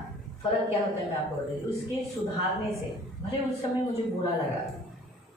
फर्क क्या होता है, मैं आपको बताती हूँ। उसके सुधारने से भले उस समय मुझे बुरा लगा,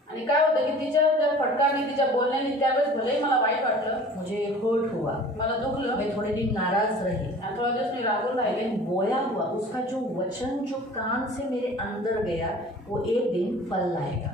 आणि काय होतं की तिच्या त्या फटकारने, तिच्या बोलण्याने त्यावेळेस भलेही मला वाईट वाटलं, मुझे हर्ट हुआ, मला दुखलं, मैं थोड़े दिन नाराज रही, आणि थोडा दिवस मी रागून राहिले. लेकिन बोया हुआ उसका जो वचन जो कान से मेरे अंदर गया, वो एक दिन फल लाएगा।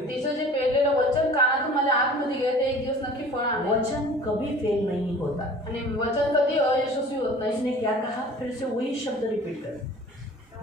तिचं जे पेरलेलं वचन कानातून माझ्या आतमध्ये गेलं, ते एक दिवस नक्की फळ आणेल. वचन कभी फेल नहीं होता। आणि वचन कधी अयशस्वी होत नाही. इसने क्या कहा, फिर से वही शब्द रिपीट कर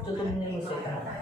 जो तुमने मुझसे कहा।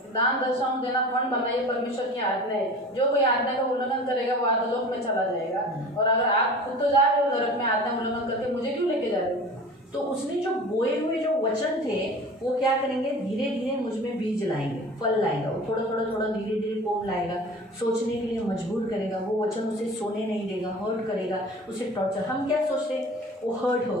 दान दशांश देना, फंड भरना, ये परमेश्वर की आज्ञा है. जो कोई आज्ञा का उल्लंघन करेगा वो अधोलोक में चला जाएगा. और अगर आप खुद तो जा रहे हो नरक में आज्ञा उल्लंघन करके, मुझे क्यों लेके जा रहे हो. तो उसने जो बोए हुए जो वचन थे, वो क्या करेंगे, धीरे धीरे मुझ में बीज लाएंगे, फल लाएगा, वो थोड़ा थोड़ा थोड़ा धीरे धीरे पोम लाएगा, सोचने के लिए मजबूर करेगा। वो वचन उसे सोने नहीं देगा, हर्ट करेगा, उसे टॉर्चर। हम क्या सोचते हैं, वो हर्ट हो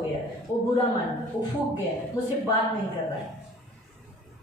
गया, वो बुरा मान, वो फूक गया, मुझसे बात नहीं कर रहा है,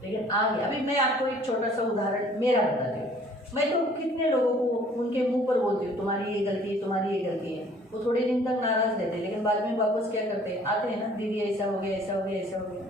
लेकिन आ गया। अभी मैं आपको एक छोटा सा उदाहरण मेरा बताती हूँ। मैं तो कितने लोगों को उनके मुंह पर बोलती हूँ, तुम्हारी ये गलती है, तुम्हारी ये गलती है। वो थोड़े दिन तक नाराज रहते हैं, लेकिन बाद में वापस क्या करते हैं, आते हैं ना, दीदी ऐसा हो गया, ऐसा हो गया, ऐसा हो गया।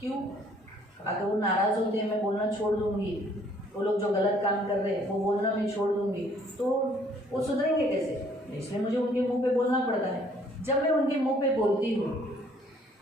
क्यों? अगर वो नाराज होते हैं, मैं बोलना छोड़ दूंगी, वो लोग जो गलत काम कर रहे हैं वो बोलना मैं छोड़ दूंगी, तो वो सुधरेंगे कैसे? इसलिए मुझे उनके मुंह पे बोलना पड़ता है। जब मैं उनके मुंह पे बोलती हूँ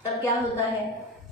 तब क्या होता है,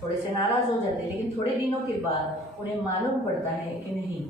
थोड़े से नाराज़ हो जाते हैं, लेकिन थोड़े दिनों के बाद उन्हें मालूम पड़ता है कि नहीं,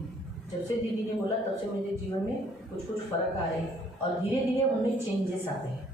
जब से दीदी ने बोला तब से मेरे जीवन में कुछ कुछ फर्क आ रहे हैं और धीरे धीरे उनमें चेंजेस आते हैं।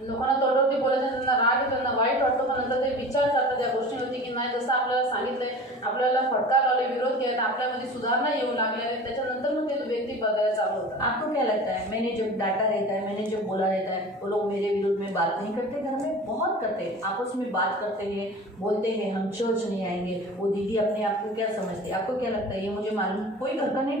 लोकांना तोडवरती बोलायचं, त्यांना राग येतो, त्यांना वाईट वाटतं, पण नंतर ते विचार करतात त्या गोष्टीवरती की नाही, जसं आपल्याला सांगितलंय, आपल्याला फटकार लावले, विरोध केला, आपल्यामध्ये सुधारणा येऊ लागल्या, त्याच्यानंतर मग ते व्यक्ती बदलायला चालू होतात. आपको क्या लगता है, मैंने जब डांटा रहता है, मैंने जब बोला रहता है, वो लोग मेरे विरोध में बात नहीं करते? घर में बहुत करते हैं, आपस में बात करते हैं, बोलते हैं हम चर्च नहीं आएंगे, वो दीदी अपने आप को क्या समझती है? आपको क्या लगता है? ये मुझे मालूम, कोई घर का नहीं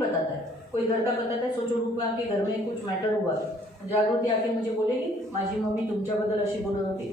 बताता है, कोई घर का बताता है। सोचो रुपया आपके घर में कुछ मैटर हुआ, जागृति आके मुझे बोलेगी माझी मम्मी तुमच्याबद्दल अशी बोलत होती,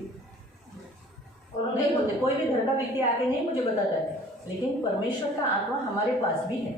और नहीं बोलते। कोई भी घर का व्यक्ति आके नहीं मुझे बताता है, लेकिन परमेश्वर का आत्मा हमारे पास भी है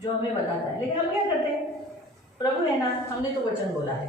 जो हमें बताता है। लेकिन हम क्या करते हैं, प्रभु है ना, हमने तो वचन बोला है,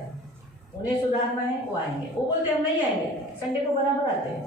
उन्हें सुधारना है, वो आएंगे। वो बोलते हम नहीं आएंगे, संडे को बराबर आते हैं।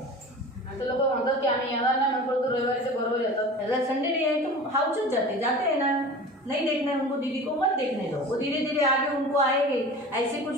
आता लोक म्हणतात की आम्ही येणार नाही, म्हणून परंतु रविवारी ते बरोबर येतात. अगर संडे नहीं आए तो हाउस जाते हैं ना, नहीं देखना है उनको, दीदी को मत देखने दो, वो धीरे धीरे आगे उनको आएंगे। ऐसे कुछ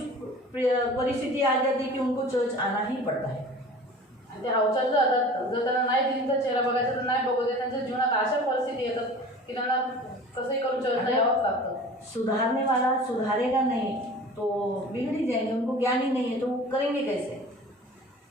परिस्थिति आ जाती है कि उनको चर्च आना ही पड़ता है। आणि ते हावचात जातात, जर त्यांना नाही दिदीचा चेहरा बघायचा तर नाही बघू दे. त्यांच्या जीवनात अशा परिस्थिती येतात की त्यांना कसंही करून चर्चला यावंच लागतं. सुधारने वाला सुधारेगा नहीं तो बिगड़ ही जाएंगे, उनको ज्ञान ही नहीं है तो वो करेंगे कैसे?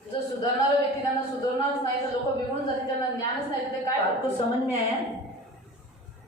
जर सुधारणारा व्यक्ती त्यांना सुधारणारच नाही तर लोक बिघडून जातील, त्यांना ज्ञानच नाही, ते काय आपको समझ में आया?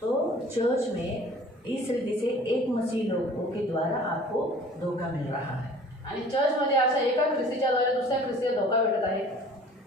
तो चर्च में इस रीति से एक मसीह लोगों के द्वारा आपको धोखा मिल रहा है, आणि चर्चमध्ये अशा एका ख्रिस्तीच्या द्वारे दुसऱ्या ख्रिस्तीला धोका भेटत आहे.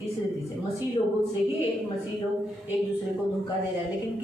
इस रीति से मसीह लोगों से ही एक मसीह लोग एक दूसरे को धोखा दे रहा है। लेकिन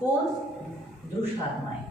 कौन? दुष्ट आत्माएं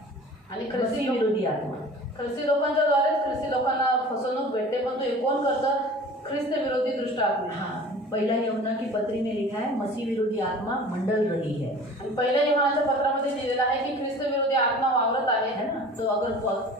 आणि ख्रिस्ती विरोधी आत्मा, ख्रिस्ती लोकांच्या द्वारेच ख्रिस्ती लोकांना फसवणूक भेटते, पण तो हे कोण करतं? ख्रिस्त विरोधी दुष्ट आत्मा. हाँ, पहला यूहन्ना की पत्री में लिखा है मसीह विरोधी आत्मा मंडल रही है, आणि पहिल्या यूहन्नाच्या पत्रामध्ये लिहिलेलं आहे की ख्रिस्त विरोधी आत्मा वावरत आहे, है ना? तो अगर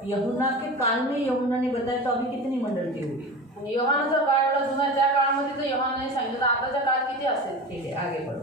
यूहन्ना के काल में यूहन्ना ने बताया तो अभी कितनी मंडल की होगी? आणि यूहन्नाचा काळ एवढा जुना आहे, त्या काळामध्ये तर यूहन्नाने सांगितलं, आताच्या काळात किती असेल? ठीक है, आगे बढ़ो.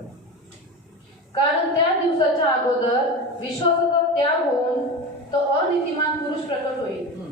कारण त्या दिवसाच्या अगोदर विश्वासाचा त्याग होऊन तो अनितिमान पुरुष प्रकट होईल,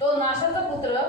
तो नाशाचा पुत्र,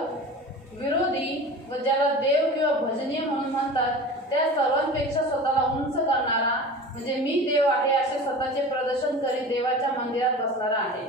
विरोधी व ज्याला देव किंवा भजनीय म्हणून म्हणतात, त्या सर्वांपेक्षा स्वतःला उंच करणारा, म्हणजे मी देव आहे असे स्वतःचे प्रदर्शन करीत देवाच्या मंदिरात बसणारा आहे.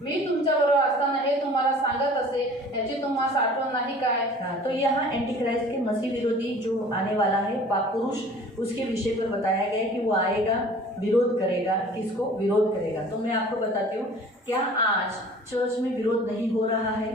मी तुमच्याबरोबर असताना हे तुम्हाला सांगत असे, याची तुम्हाला आठवण नाही काय? तो यहाँ एंटीक्राइस्ट के मसीह विरोधी जो आने वाला है पाप पुरुष, उसके विषय पर बताया गया है कि वो आएगा, विरोध करेगा। किसको विरोध करेगा? तो मैं आपको बताती हूँ, क्या आज चर्च में विरोध नहीं हो रहा है?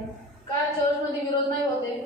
काय चर्चमध्ये विरोध नाही होते?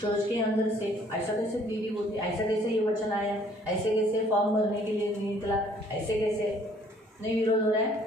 चर्च के अंदर से ऐसा कैसे दीदी बोलती, ऐसा कैसे ये वचन आया, ऐसे कैसे फॉर्म भरने के लिए निकला, ऐसे कैसे नहीं विरोध हो रहा है?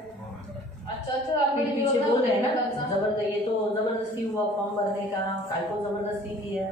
पीछे बोल रहे हैं ना, जबरदस्ती, ये तो जबरदस्ती हुआ फॉर्म भरने का, काय को जबरदस्ती की है,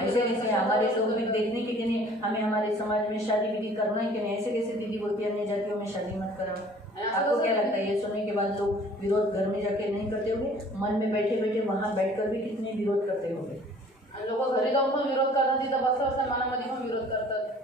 ऐसे कैसे? हमारे लोग भी देखने के लिए हमें हमारे समाज में शादी विधि करना है कि नहीं, ऐसे कैसे दीदी बोलती है अन्य जातियों में शादी मत करो? आपको क्या लगता है, ये सुनने के बाद लोग विरोध घर में जाके नहीं करते होंगे? मन में बैठे बैठे वहाँ बैठकर भी कितने विरोध करते होंगे? लोक घरी जाऊन पण विरोध करतात, तिथं बसल्या बसल्या मनामध्ये पण विरोध करतात.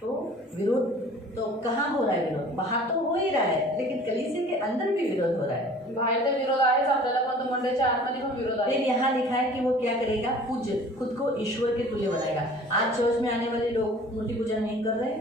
तो विरोध तो कहाँ हो रहा है? विरोध बाहर तो हो ही रहा है, लेकिन कलीसिया के अंदर भी विरोध हो रहा है. बाहेर तर विरोध आहेच आपल्याला, पण तो मंडळीच्या आतमध्ये पण विरोध आहे. फिर यहाँ लिखा है कि वो क्या करेगा? पूज्य, खुद को ईश्वर के तुल्य बनाएगा. आज चर्च में आने वाले लोग मूर्ति पूजा नहीं कर रहे,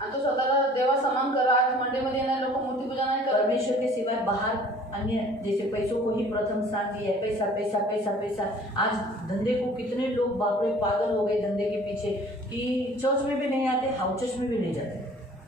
आणि तो स्वतःला देवा समान करा. आज मंडळीमध्ये येणारे लोक मूर्ति पूजा नाही करत. परमेश्वर के सिवाय बाहर अन्य जैसे पैसों को ही प्रथम स्थान दिया है, पैसा पैसा पैसा पैसा. आज धंधे को कितने लोग बाप रे पागल हो गए धंधे के पीछे कि चर्च में भी नहीं आते, हाउस चर्च में भी नहीं जाते.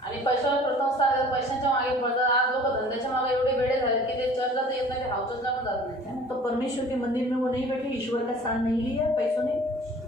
आणि पैशाला प्रथम स्थान, पैशांच्या मागे पडतात. आज लोक धंद्याच्या मागे एवढे वेडे झाले की ते चर्चला तर येत नाही, हाउस चर्चला पण जात नाही. तो परमेश्वर के मंदिर में वो नहीं बैठे, ईश्वर का स्थान नहीं लिया पैसों ने,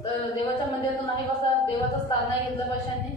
तर देवाच्या मंदिरातून नाही बसला, देवाचं स्थान नाही घेतलं पैशांनी.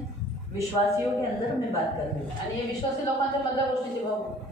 विश्वासियों के अंदर मैं बात कर रही हूँ, आणि हे विश्वासी लोकांच्या मधल्या गोष्टीची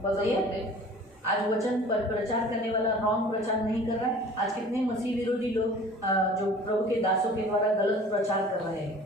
बजाई होते. आज वचन पर प्रचार करने वाला रॉन्ग प्रचार नहीं कर रहा है. आज कितने मसीह विरोधी लोग जो प्रभु के दासों के द्वारा गलत प्रचार कर रहे हैं.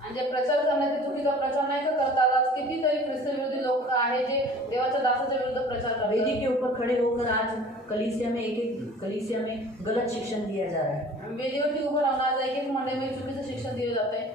आणि जे प्रचार करण्याचे चुकीचा प्रचार नाही का करतात. आज कितीतरी ख्रिस्त विरोधी लोक आहेत जे देवाच्या दासाच्या विरुद्ध प्रचार करतात. वेदी के ऊपर खड़े होकर आज कलीसिया में एक कलीसिया में गलत शिक्षण दिया जा रहा है. वेदीवरती उभं राहून आज एक मंडळीमध्ये चुकीचं शिक्षण दिलं जात आहे.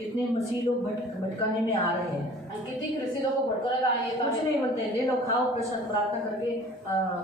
कितने मसीह लोग भटकाने में आ रहे हैं। आणि किती ख्रिस्ती लोक भटकत आहे कुछ नहीं बोलते हैं, ले लो खाओ प्रसाद, प्रार्थना करके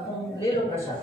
तुम ले लो प्रसाद,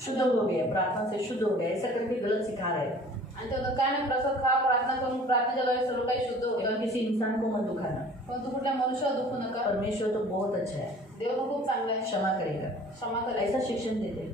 शुद्ध हो गए, प्रार्थना से शुद्ध हो गए, ऐसा करके गलत सिखा रहे हैं। आणि ते काय नाही, प्रसाद खा, प्रार्थना करून प्रार्थनेच्या द्वारे सर्व काही शुद्ध होतं. लेकिन किसी इंसान को मत दुखाना, पण तू कुठल्या मनुष्याला दुखू नका. परमेश्वर तो बहुत अच्छा है, देव तो खूप चांगला आहे, क्षमा करेगा, क्षमा करायचं ऐसा शिक्षण देते हैं।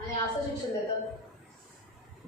आणि असं शिक्षण देतात.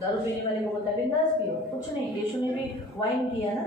दारू पीने वाले को बोलता है बिंदास पियो, कुछ नहीं, यीशु ने भी वाइन किया ना,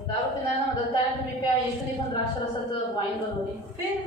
दारू पिणाऱ्यांना म्हणतात काय तुम्ही प्या, येशूने पण द्राक्षरसाचं वाईन बनवली, फिर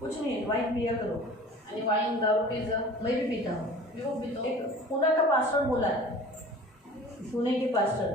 कुछ नहीं, वाइन पिया करो। आणि वाईन दारू पिझ्झा मैं भी पीता हूँ। मी खूप पितो. एक पुणे का पास्टर बोला, पुणे के पास्टर,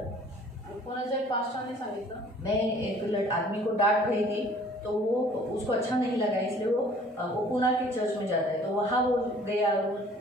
कोणाच्या एक पास्टरने सांगितलं, मैं एक आदमी को डांट रही थी, तो वो उसको अच्छा नहीं लगा, इसलिए वो पुणे के चर्च में जाता है, तो वहाँ वो गया,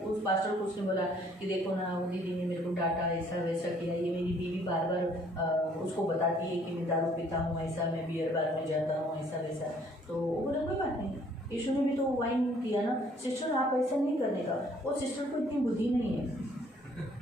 उस पास्टर को उसने बोला कि देखो ना, वो दीदी ने मेरे को डांटा, ऐसा वैसा किया, ये मेरी बीवी बार बार उसको बताती है कि मैं दारू पीता हूँ, ऐसा मैं बियर बार में जाता हूँ, ऐसा वैसा। तो वो बोला कोई बात नहीं, यीशु ने भी तो वाइन किया ना, सिस्टर आप ऐसा नहीं करने का। वो सिस्टर को इतनी बुद्धि नहीं है,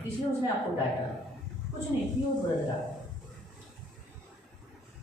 इसलिए उसने आपको डांटा, कुछ नहीं, पियो ब्रदर आप।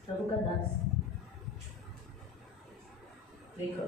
प्रभु का दास, देखो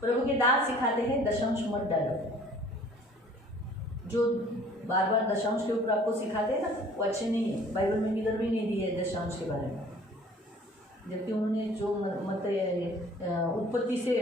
प्रभु के दास सिखाते हैं दशंश मत डालो। जो बार बार दशंश के ऊपर आपको सिखाते हैं ना, वो अच्छे नहीं है, बाइबल में किधर भी नहीं दिए दशंश के बारे में, जबकि उन्होंने जो मत उत्पत्ति से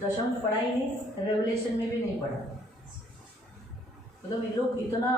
दशंश पढ़ा ही नहीं, रेवलेशन में भी नहीं पढ़ा। मतलब ये लोग इतना,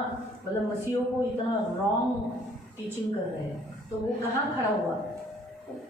मतलब मसीहों को इतना रॉन्ग टीचिंग कर रहे हैं, तो वो कहाँ खड़ा हुआ,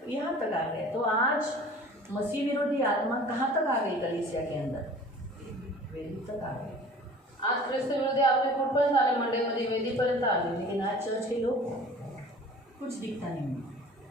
यहाँ तक आ गए। तो आज मसीह विरोधी आत्मा कहाँ तक आ गई कलीसिया के अंदर, वेदी तक आ गई। आज ख्रिस्त विरोधी आपले कुठपर्यंत आले, मंडळीमध्ये वेदीपर्यंत आले. लेकिन आज चर्च के लोग कुछ दिखता नहीं,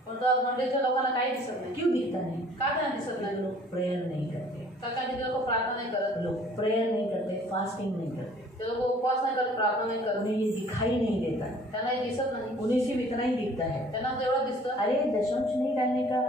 पण आज मंडळीच्या लोकांना काही दिसत नाही. क्यों दिखता नहीं? का काय दिसत नाही? लोग प्रेयर नहीं करते, कारण ते लोक प्रार्थना नाही करत, लोग प्रेयर नहीं करते, फास्टिंग नहीं करते, ते लोक उपवास नाही करत, प्रार्थना नाही करत, उन्हें ये दिखाई नहीं देता, त्यांना हे दिसत नाही, उन्हें सिर्फ इतना ही दिखता है, त्यांना तेवढं दिसतं, अरे दशंश नहीं डालने का,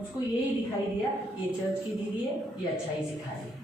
उसको यही दिखाई दिया ये चर्च की दीदी है, ये अच्छा ही सिखा रही है।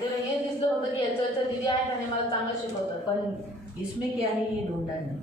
त्याला हे दिसलं होतं की याच्या दीदी आहेत आणि मला चांगलं शिकवतात, पर इसमें क्या है ये ढूंढा नहीं।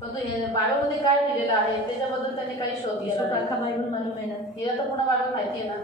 पण तो बायबलमध्ये काय दिलेलं आहे त्याच्याबद्दल त्यांनी काही शोध इसको केला. आखा बाइबल मालूम है ना, हिला तर पुन्हा बायबल माहिती आहे ना,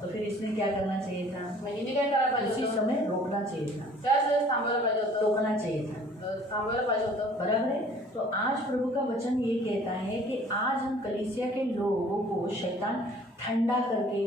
तो फिर इसने क्या करना चाहिए था, मग हिने काय करायला पाहिजे उसी होतं, समय रोकना चाहिए था, त्याच वेळेस थांबायला पाहिजे होतं, टोकना चाहिए था, थांबायला पाहिजे होतं. बराबर है। तो आज प्रभु का वचन ये कहता है कि आज हम कलीसिया के लोगों को शैतान ठंडा करके,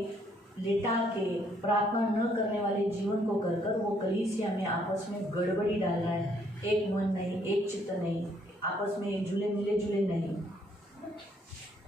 लेटा के, प्रार्थना न करने वाले जीवन को कर कर वो कलीसिया में आपस में गड़बड़ी डाल रहा है। एक मन नहीं, एक चित्त नहीं, आपस में झूले मिले जुले नहीं,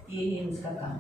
ये है उसका काम।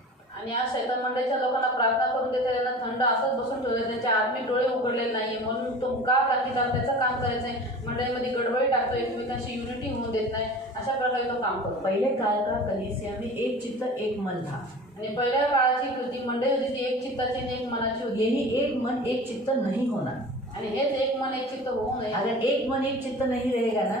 आणि आज शैतान मंडळीच्या लोकांना प्रार्थना करून देते, त्यांना थंड असंच बसून ठेवले, त्यांचे आत्मिक डोळे उघडलेले नाहीये, म्हणून तो का कारण त्याचं काम करायचंय, मंडळीमध्ये गडबडी टाकतो, एकमेकांशी युनिटी होऊन देत नाही, अशा प्रकारे तो काम करतो. पहले काल का कलीसिया में एक चित्त एक मन था, आणि पहिल्या काळाची कृती मंडळी होती ती एक चित्ताची आणि एक मनाची होती. यही एक मन एक चित्त नहीं होना, आणि हेच एक मन एक चित्त होऊ नये. अगर एक मन एक चित्त नहीं रहेगा ना,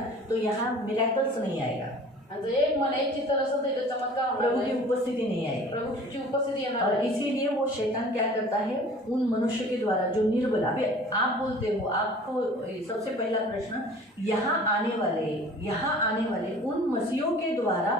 तो यहाँ मिराकल्स नहीं आएगा, आणि जर एक मन एक चित्त असेल तर इथे चमत्कार होणार प्रभु की नाही, उपस्थिति नहीं आएगी। प्रभूची उपस्थिती येणार और नाही. इसीलिए वो शैतान क्या करता है, उन मनुष्य के द्वारा जो निर्बल, अभी आप बोलते हो, आपको सबसे पहला प्रश्न, यहाँ आने वाले उन मसीहों के द्वारा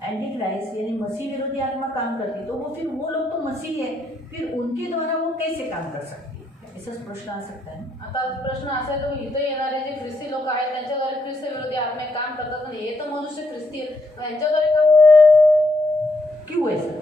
एंटी क्राइस्ट यानी मसीह विरोधी आत्मा काम करती, तो वो फिर वो लोग तो मसीह है, फिर उनके द्वारा वो कैसे काम कर सकती है, ऐसा प्रश्न आ सकता है। आता प्रश्न असा आहे, तो इथे येणारे जे ख्रिस्ती लोक आहेत त्यांच्याद्वारे ख्रिस्त विरोधी आत्मे काम करतात आणि हे तर मनुष्य ख्रिस्ती आहेत, यांच्याद्वारे काम करतात. क्यों ऐसा?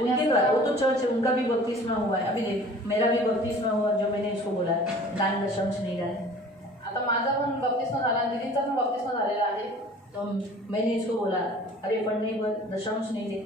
उनके द्वारा, वो तो चर्च है, उनका भी बपतिस्मा हुआ है, अभी देख मेरा भी बपतिस्मा हुआ, जो मैंने इसको बोला दान दशंश नहीं डाले, आता माझा पण बपतिस्मा झाला आणि दीदीचा पण बपतिस्मा झालेला आहे, तो मैंने इसको बोला अरे फंड नहीं भर, दशंश नहीं दे,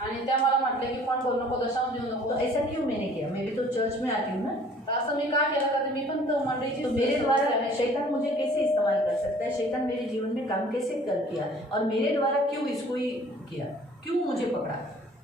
आणि त्या मला म्हटले की फंड भरू नको, दशांश देऊ नको. तो ऐसा क्यों मैंने किया, मैं भी तो चर्च में आती हूँ ना, तर असं मी का केलं, का मी पण तो मंडळीची तो मेरे द्वारा शैतान मुझे कैसे इस्तेमाल कर सकता है, शैतान मेरे जीवन में काम कैसे कर किया, और मेरे द्वारा क्यों इसको ही किया, क्यों मुझे पकड़ा,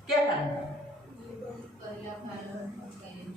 क्या कारण था?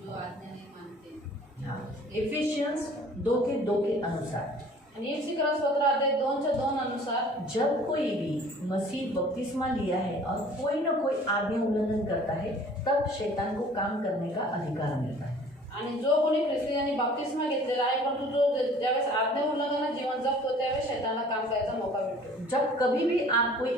जो आज्ञा नहीं मानते. हाँ, एफिशियंस 2 के अनुसार, आणि इफिसियन्स पत्र अध्याय 2:2 अनुसार जब कोई भी मसीह बपतिस्मा लिया है और कोई ना कोई आज्ञा उल्लंघन करता है, तब शैतान को काम करने का अधिकार मिलता है. आणि जो कोणी ख्रिस्ती आणि बप्तिस्मा घेतलेला आहे परंतु जो ज्यावेळेस आज्ञा उल्लंघन जीवन जगतो त्यावेळेस शैतानाला काम करायचा मौका मिळतो. जब कभी भी आप कोई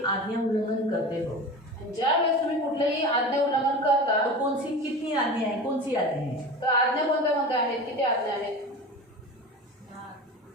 आज्ञा उल्लंघन करते हो आणि ज्यावेळेस तुम्ही कुठलेही आज्ञा उल्लंघन करता तो कौन सी कितनी आज्ञा है, कौन सी आज्ञा है? तर आज्ञा कोणत्या कोणत्या आहेत, किती आज्ञा आहेत?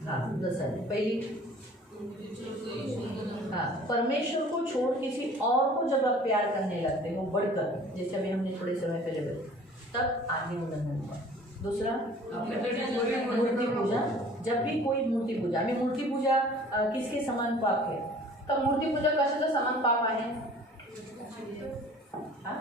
हाँ 10 आज्ञा. पहली, हाँ, परमेश्वर को छोड़ किसी और को जब आप प्यार करने लगते हो बढ़कर, जैसे अभी हमने थोड़े समय पहले बताया, तब आज्ञा उल्लंघन हुआ. दूसरा मूर्ति पूजा. जब भी कोई मूर्ति पूजा, अभी मूर्ति पूजा किसके समान पाप है? तर मूर्ती पूजा कशाचं समान पाप आहे? हाँ?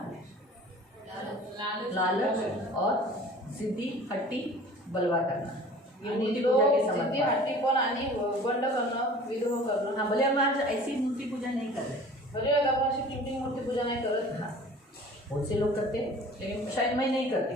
लालच और जिद्दी हट्टी बलवा करना, ये मूर्ति पूजा के समान जिद्दी पाप है. हट्टीपण आणि बंड करणं, विद्रोह करणं. हाँ, भले हम आज ऐसी मूर्ति पूजा नहीं कर रहे, म्हणजे आपण अशी टिमटिम मूर्ती पूजा नाही करत. हाँ, बहुत से लोग करते हैं, लेकिन शायद मैं नहीं करती.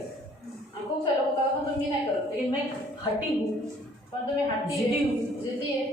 आणि खूप सारे लोक करतात पण तुम्ही नाही करत. लेकिन मैं हट्टी हूँ, पण तुम्ही हट्टी जिद्दी आहे, हूँ, जिद्दी आहे,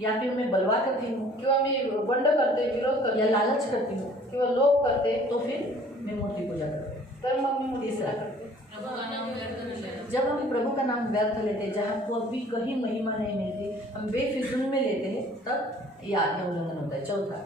या फिर मैं बलवा करती हूँ, किंवा मी बंड करते, विरोध या करते, लालच करती हूँ, किंवा लोभ करते, तो फिर मैं मूर्ति पूजा करती हूँ. तर मग मी मूर्ती तीसरा. पूजा करते. जब हम प्रभु का नाम व्यर्थ लेते हैं, जहाँ को अभी कहीं महिमा नहीं मिलती, हम बेफिजूल में लेते हैं, तब ये आज्ञा उल्लंघन होता है. चौथा,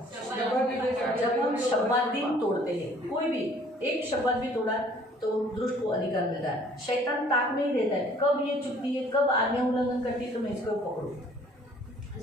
जब हम शब्बात दिन तोड़ते हैं, कोई भी एक शब्बात भी तोड़ा तो दुष्ट को अधिकार मिलता है. शैतान ताक में ही रहता है, कब ये चुकती है, कब आज्ञा उल्लंघन करती है, तो मैं इसको पकड़ू.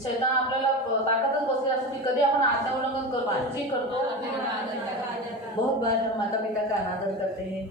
शैतान आपल्याला ताकदच बसलेला असतो की कधी आपण आज्ञा उल्लंघन करतो, जी करतो. बहुत बार हम माता पिता का अनादर करते हैं,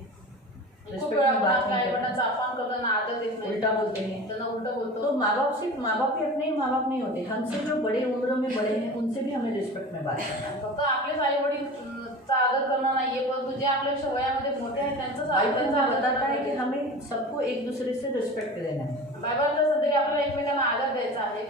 खूप रिस्पेक्ट वेळा में आपण बात आपल्या नहीं आई करते, वडिलांचा अपमान करतो आणि आदर देत नाही, उल्टा बोलते हैं. त्यांना उलट बोलतो. तो माँ बाप सिर्फ माँ बाप ही अपने माँ बाप नहीं होते, हमसे जो बड़े उम्र में बड़े हैं उनसे भी हमें रिस्पेक्ट में बात करना है. फक्त आपलेच आई वडीलचा आदर करणं नाहीये, परंतु जे आपल्यापेक्षा वयामध्ये मोठे आहेत त्यांचाच बाइबल त्यांचा हमें आदर बताता है करणं. कि हमें सबको एक दूसरे से रिस्पेक्ट देना है, बायबलच्या संदर्भात आपल्याला एकमेकांना आदर द्यायचा आहे.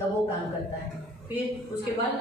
तब वो काम करता है. फिर उसके बाद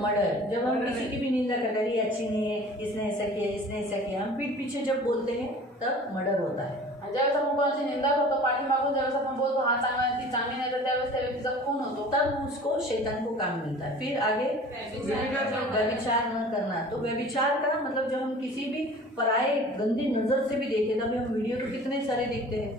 मर्डर. जब हम किसी की भी निंदा करते हैं, ये अच्छी नहीं है, इसने ऐसा किया, इसने ऐसा किया, हम पीठ पीछे जब बोलते हैं तब मर्डर होता है. आणि ज्यावेळेस आपण कोणाची निंदा करतो पाठीमागून, ज्यावेळेस आपण बोलतो हा चांगला आहे, ती चांगली नाही, तर त्यावेळेस त्या व्यक्तीचा खून होतो. तब उसको शैतान को काम मिलता है. फिर आगे व्यभिचार न करना. तो व्यभिचार का मतलब जब हम किसी भी पराये गंदी नजर से भी देखें, तभी हम वीडियो तो कितने सारे देखते हैं.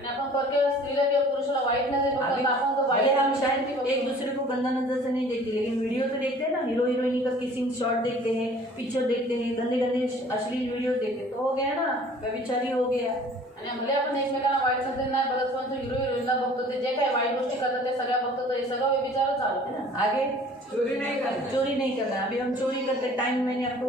आणि आपण परकीय स्त्रीला किंवा पुरुषाला वाईट नजर बघतो, अभी तर आपण तो भले वाईट हम नजरेने शायद बघतो. एक दूसरे को गंदा नजर से नहीं देखते, लेकिन वीडियो तो देखते हैं ना, हीरो हीरोइन का किसिंग शॉट देखते हैं, पिक्चर देखते हैं, गंदे गंदे अश्लील वीडियो देखते हैं, तो हो गया ना, व्यभिचारी हो गया. आणि भले आपण एकमेकांना वाईट नजरेने नाही बघत, पण हिरो हिरोईनला बघतो, ते जे काही वाईट गोष्टी करतात ते सगळ्या बघतो, तर हे सगळं व्यभिचारच झालं. है ना. आगे चोरी नहीं करना. अभी हम चोरी करते टाइम, मैंने आपको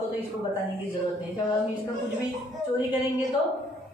तो इसको बताने की जरूरत नहीं. जब हम इसका कुछ भी चोरी करेंगे तो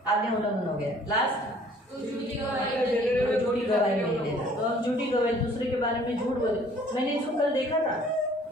आज्ञा उल्लंघन हो गया. लास्ट, झूठी गवाही नहीं देना. तो हम झूठी गवाही, दूसरे के बारे में झूठ बोले. मैंने इसको कल देखा था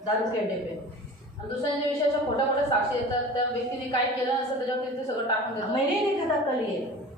दारू के अड्डे पे. आणि दुसऱ्यांच्या विषयाच्या खोट्या खोट्या साक्षी येतात, त्या व्यक्तीने काय केलं नसेल त्याच्यावर ते सगळं टाकून देतात. मैंने ही देखा था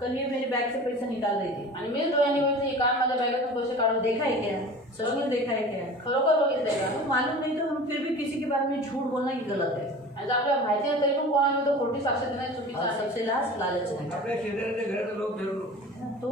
कल ये मेरे बैग से पैसा निकाल रही थी. आणि मी डोळ्यांनी बघितली, ही काय माझ्या बॅगेतून पैसे काढून देखा है क्या? सच में देखा है क्या? खरोखर बघितलंय का? तो मालूम नहीं तो हम फिर भी किसी के बारे में झूठ बोलना ही गलत है. आणि जर आपल्याला माहिती नाही तरी पण कोणाविरुद्ध खोटी साक्ष देणं चुकीचं और आहे. सबसे लास्ट, लालच नहीं. आपल्या शेजारच्या घरात लोक फिरून तो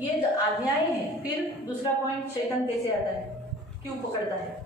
ये आज्ञाएं हैं. फिर दूसरा पॉइंट, शैतान कैसे आता है, क्यों पकड़ता है?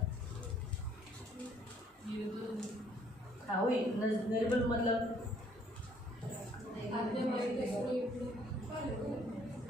हाँ वही निर्बल मतलब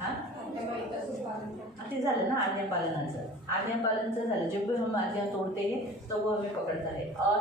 हाँ ते झालं ना आज्ञापालनाचं. आज्ञापालनाचं झालं. जब भी हम आज्ञा तोड़ते हैं तो वो हमें पकड़ता है. और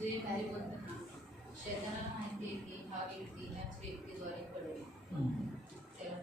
जे काही बोलतात ना, शैतानाला माहिती आहे की हा व्यक्ती ह्याच व्यक्तीद्वारे पडेल, त्याला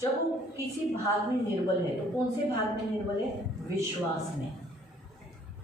जब वो किसी भाग में निर्बल है, तो कौन से भाग में निर्बल है? विश्वास में.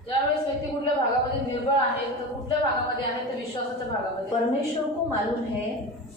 ज्यावेळेस व्यक्ती कुठल्या भागामध्ये निर्बळ आहे, तर कुठल्या भागामध्ये आहे, तर विश्वासाच्या भागामध्ये. परमेश्वर को मालूम है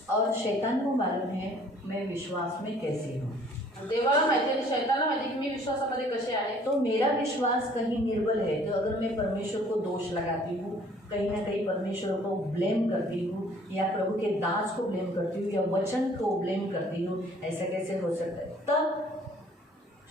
और शैतान को मालूम है मैं विश्वास में कैसी हूँ. देवाला माहिती आहे आणि शैतानला माहिती की मी विश्वासामध्ये कसे आहे. तो मेरा विश्वास कहीं निर्बल है, तो अगर मैं परमेश्वर को दोष लगाती हूँ, कहीं ना कहीं परमेश्वर को ब्लेम करती हूँ, या प्रभु के दास को ब्लेम करती हूँ, या वचन को ब्लेम करती हूँ, ऐसा कैसे हो सकता है? तब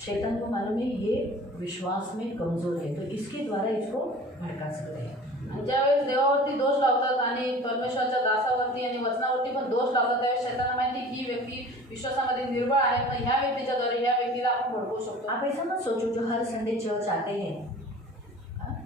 शैतान को मालूम है ये विश्वास में कमजोर है, तो इसके द्वारा इसको भड़का सकते हैं. आणि ज्यावेळेस देवावरती दोष लावतात आणि परमेश्वराच्या दासावरती आणि वचनावरती पण दोष लावतात, त्यावेळेस शैतानला माहिती की ही व्यक्ती विश्वासामध्ये निर्बळ आहे, पण ह्या व्यक्तीच्या द्वारे ह्या व्यक्तीला आपण भडकवू शकतो. आप ऐसा मत सोचो जो हर संडे चर्च आते हैं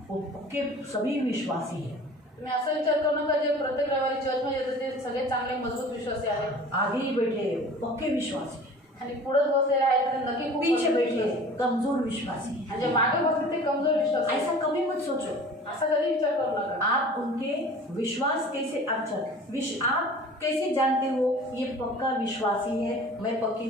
वो पक्के सभी विश्वासी हैं. तुम्ही असा विचार करू नका जे प्रत्येक रविवारी चर्चमध्ये येतात ते सगळे चांगले मजबूत विश्वासी आहेत आगे ही बैठे पक्के विश्वासी, आणि पुढे बसलेले आहेत ते नक्की खूप पीछे मजबूत बैठे विश्वासी. कमजोर विश्वासी। आणि जे मागे बसले ते कमजोर विश्वासी आहेत. ऐसा कभी मत सोचो। असा कधी विचार करू नका. आप उनके विश्वास कैसे आप कैसे जानते हो ये पक्का विश्वासी है, मैं पक्की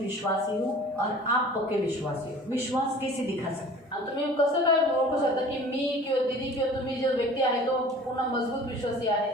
विश्वासी हूँ और आप पक्के विश्वासी हो? विश्वास कैसे दिखा सकते? आणि तुम्ही कसं काय ओळखू शकता की मी किंवा दीदी किंवा तुम्ही जो व्यक्ति आहे तो पूर्ण मजबूत विश्वासी आहे?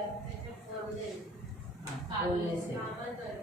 बोलने से,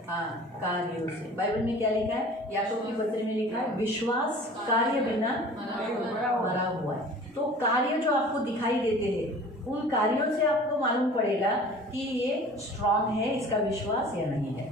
हाँ, कार्यों से। बाइबल में क्या लिखा है? याकूब की पत्री में लिखा है विश्वास कार्य बिना भरा हुआ है। तो कार्य जो आपको दिखाई देते हैं उन कार्यों से आपको मालूम पड़ेगा कि ये स्ट्रांग है, इसका विश्वास या नहीं है,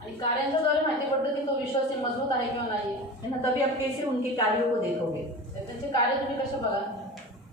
आणि कार्यांच्या द्वारे माहिती पडतं की तो विश्वासी मजबूत आहे किंवा नाही आहे. है ना? तभी आप कैसे उनके कार्यों को देखोगे। तर त्यांचे कार्य तुम्ही कसे बघा.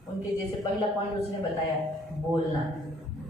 उनके जैसे पहला पॉइंट उसने बताया बोलना,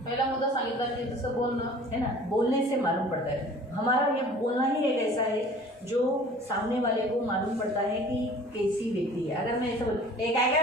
पहिला मुद्दा सांगितला की तसं बोलणं. है ना? बोलने से मालूम पड़ता है। हमारा ये बोलना ही एक ऐसा है जो सामने वाले को मालूम पड़ता है कि कैसी व्यक्ति है। अगर मैं ऐसा बोल एक आएगा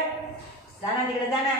जाना तिकड़े जाना,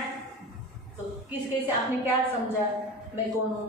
तो किस कैसे आपने क्या समझा मैं कौन हूँ?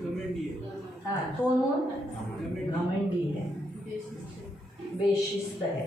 घमंडी है। हाँ, कौन हूँ? घमंडी है, बेशिस्त है,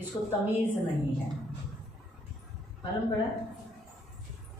इसको तमीज़ नहीं है, मालूम पड़ा?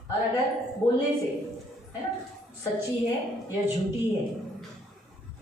और अगर बोलने से, है ना, सच्ची है या झूठी है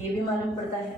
ये भी मालूम पड़ता है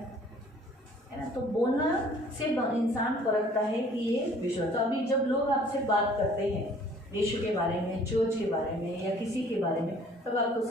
ना? तो बोलना से इंसान परखता है कि ये विश्वास। तो अभी जब लोग आपसे बात करते हैं यीशु के बारे में, चर्च के बारे में या किसी के बारे में, तब आपको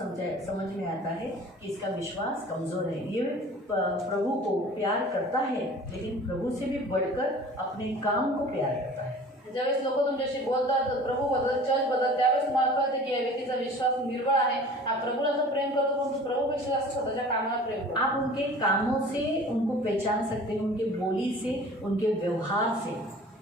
समझ में आता है कि इसका विश्वास कमज़ोर है। ये प्रभु को प्यार करता है लेकिन प्रभु से भी बढ़कर अपने काम को प्यार करता है। ज्यावेळेस लोक तुमच्याशी बोलतात प्रभू बद्दल, चर्च बद्दल, त्यावेळेस तुम्हाला कळते की या व्यक्तीचा विश्वास निर्बळ आहे. हा प्रभूला तो प्रेम करतो परंतु प्रभूपेक्षा जास्त स्वतःच्या कामाला प्रेम करतो. आप उनके कामों से उनको पहचान सकते हो, उनके बोली से, उनके व्यवहार से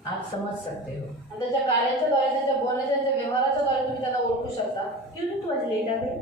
आप समझ सकते हो। आणि त्याच्या कार्याच्या द्वारे, त्यांच्या बोलण्याच्या, त्यांच्या व्यवहाराच्या द्वारे तुम्ही त्यांना ओळखू शकता. क्यों नहीं तू आज लेट आ गई?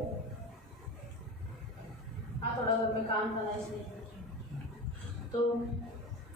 हा थोड़ा घर में काम था ना इसलिए. तो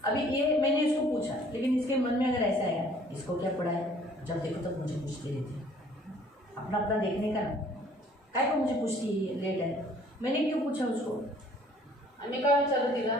अभी ये मैंने इसको पूछा लेकिन इसके मन में अगर ऐसा आया इसको क्या पढ़ा है, जब देखो तब मुझे पूछती रहती है, अपना अपना देखने का ना, काय को मुझे पूछती है लेट है, मैंने क्यों पूछा उसको? आम्ही काय विचारलं तिला?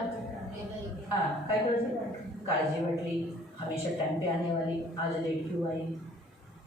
हाँ, काय करायचं? काळजी वाटली, हमेशा टाइम पे आने वाली, आज लेट क्यों आई?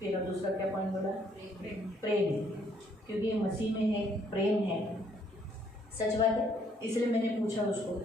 फिर अब दूसरा क्या पॉइंट बोला? प्रेम है, क्योंकि ये मसीह में है, प्रेम है, सच बात है। इसलिए मैंने पूछा उसको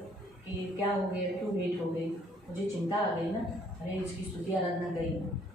कि क्या हो गया, क्यों लेट हो गई? मुझे चिंता आ गई ना, अरे इसकी स्तुति आराधना करी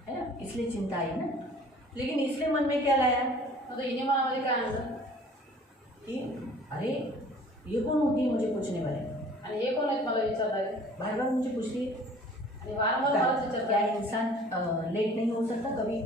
है ना, इसलिए चिंता आई ना। लेकिन इसलिए मन में क्या लाया तो हिने मनामध्ये काय आणलं कि अरे ये कौन होती है मुझे पूछने वाले, आणि हे कोण आहेत मला विचारताय बार बार मुझे पूछती है। आणि वारंवार मलाच क्या विचारताय. इंसान लेट नहीं हो सकता कभी?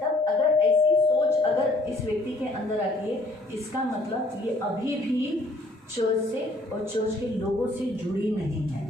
तब अगर ऐसी सोच अगर इस व्यक्ति के अंदर आती है, इसका मतलब ये अभी भी चर्च से और चर्च के लोगों से जुड़ी नहीं है।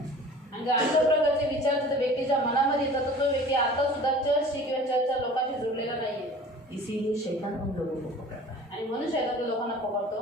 आणि जर अशा प्रकारचे विचार जर व्यक्तीच्या मनामध्ये येतात तर तो व्यक्ती आता सुद्धा चर्चशी किंवा चर्चच्या लोकांशी जोडलेला नाहीये. इसीलिए शैतान उन लोगों को पकड़ता है। आणि म्हणून शैतान त्या लोकांना पकडतो.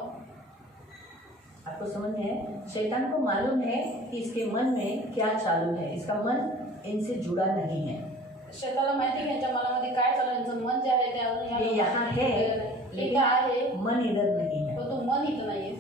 आपको समझ में है? शैतान को मालूम है कि इसके मन में क्या चालू है, इसका मन इनसे जुड़ा नहीं है। शैतानाला माहिती की यांच्या मनामध्ये काय चालू आहे, यांचं मन जे आहे ते अजून ये यहाँ है इथं आहे मन इधर नहीं है, पण तो मन इथं नाहीये.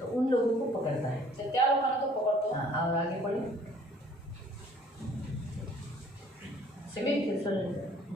तो उन लोगों को पकड़ता है। तर त्या लोकांना तो पकडतो. हाँ, और आगे बढ़े।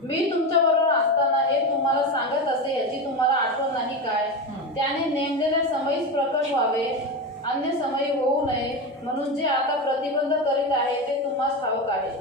मी तुमच्याबरोबर असताना हे तुम्हाला सांगत असे याची तुम्हाला आठवण नाही काय? त्याने नेमलेल्या समयीच प्रकट व्हावे, अन्य समयी होऊ नये म्हणून जे आता प्रतिबंध करीत आहे ते तुम्हाला ठाऊक आहे.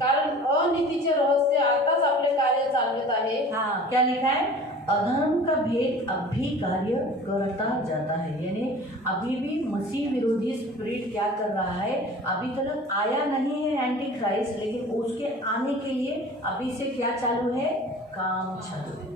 कारण अनीतीचे रहस्य आताच आपले कार्य चालवित आहे. हाँ, क्या लिखा है? अधर्म का भेद अब भी कार्य करता जाता है, यानी अभी भी मसीह विरोधी स्पिरिट क्या कर रहा है, अभी तक आया नहीं है एंटी क्राइस्ट, लेकिन उसके आने के लिए अभी से क्या चालू है? काम चालू है।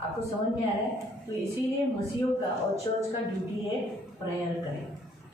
आपको समझ में आ रहा है? तो इसीलिए मसीहों का और चर्च का ड्यूटी है प्रेयर करें।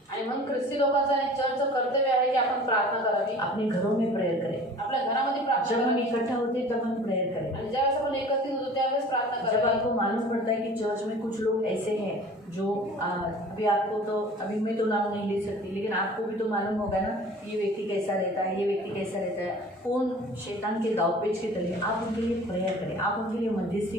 आणि मग ख्रिस्ती लोकांचं आणि चर्चचं कर्तव्य आहे की आपण प्रार्थना करावी. अपने घरों में प्रेयर करें। आपल्या घरामध्ये प्रार्थना जब हम करावी. इकट्ठा होते तब हम प्रेयर करें। आणि ज्यावेळेस आपण एकत्रित होतो त्यावेळेस प्रार्थना जब करावी. आपको मालूम पड़ता है कि चर्च में कुछ लोग ऐसे हैं जो अभी आपको तो अभी मैं तो नाम नहीं ले सकती, लेकिन आपको भी तो मालूम होगा ना ये व्यक्ति कैसा रहता है, ये व्यक्ति कैसा रहता है, कौन शैतान के दावपेच के तले, आप उनके लिए प्रेयर करें, आप उनके लिए मध्यस्थी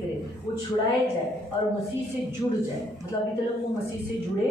करें, वो छुड़ाए जाए और मसीह से जुड़ जाए. मतलब अभी तक वो मसीह से जुड़े.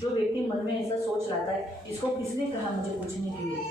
जो व्यक्ति मन में ऐसा सोच लाता है इसको किसने कहा मुझे पूछने के लिए,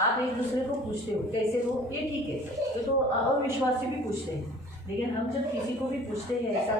आप एक दूसरे को पूछते हो कैसे हो, ये ठीक है, ये तो अविश्वासी भी पूछते हैं. लेकिन हम जब किसी को भी पूछते हैं ऐसा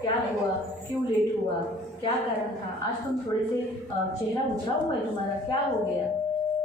क्या हुआ, क्यों लेट हुआ, क्या कारण था, आज तुम थोड़े से चेहरा उतरा हुआ है तुम्हारा, क्या हो गया,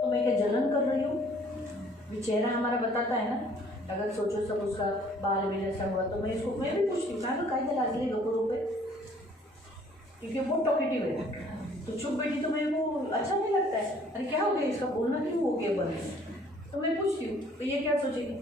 तो मैं क्या जलन कर रही हूँ. ये चेहरा हमारा बताता है ना. अगर सोचो सब उसका बाल भी जैसा हुआ तो मैं भी पूछती हूँ काय लागले लोक क्योंकि वो टॉकेटिव है. तो चुप बैठी तो मेरे को अच्छा नहीं लगता है, अरे क्या हो गया इसका बोलना क्यों हो गया बंद, तो मैं पूछती हूँ तो ये क्या सोचेगी,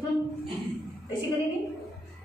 ऐसी करेगी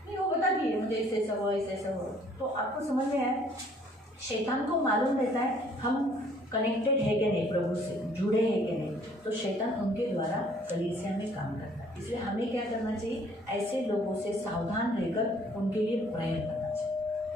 नहीं, वो बताती है मुझे ऐसे ऐसा हुआ ऐसा ऐसा हुआ. तो आपको समझ में आया, शैतान को मालूम रहता है हम कनेक्टेड है कि नहीं, प्रभु से जुड़े हैं कि नहीं, तो शैतान उनके द्वारा कलीसिया में काम करता है. इसलिए हमें क्या करना चाहिए, ऐसे लोगों से सावधान रहकर उनके लिए प्रेयर करना चाहिए.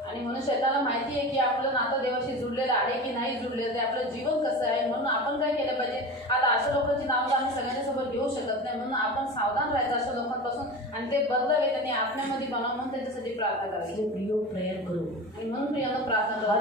आणि म्हणून शैतानाला माहिती आहे की आपलं नातं देवाशी जुडलेलं आहे की नाही जुडलेलं ते, आपलं जीवन कसं आहे. म्हणून आपण काय केलं पाहिजे, आता अशा लोकांची नावं आम्ही सगळ्यांच्यासोबत घेऊ शकत नाही, म्हणून आपण सावधान राहायचं अशा लोकांपासून आणि ते बदलावे, त्यांनी आत्म्यामध्ये बनावं म्हणून त्यांच्यासाठी प्रार्थना करावी. इसलिए प्रियो प्रेयर करो. आणि म्हणून प्रियांना प्रार्थना करा.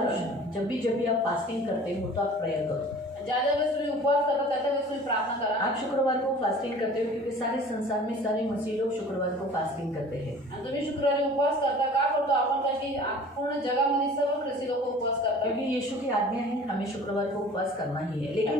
जब भी आप फास्टिंग करते हो तो आप प्रेयर करो. ज्या वेळेस तुम्ही उपवास करता त्या वेळेस तुम्ही प्रार्थना करा. आप शुक्रवार को फास्टिंग करते हो क्योंकि सारे संसार में सारे मसीह लोग शुक्रवार को फास्टिंग करते हैं. आणि तुम्ही शुक्रवारी उपवास करता का करतो आपण, काय की पूर्ण जगामध्ये सर्व ख्रिस्ती लोक उपवास करतात. क्योंकि यीशु की आज्ञा है हमें शुक्रवार को उपवास करना ही है. लेकिन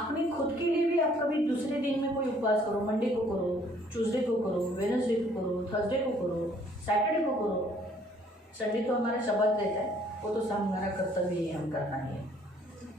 अपने खुद के लिए भी आप कभी दूसरे दिन में कोई उपवास करो, मंडे को करो, ट्यूसडे को करो, वेडनेसडे को करो, थर्सडे को करो, सैटरडे को करो. संडे तो हमारा शब्द रहता है, वो तो हमारा कर्तव्य है, हम करना ही है.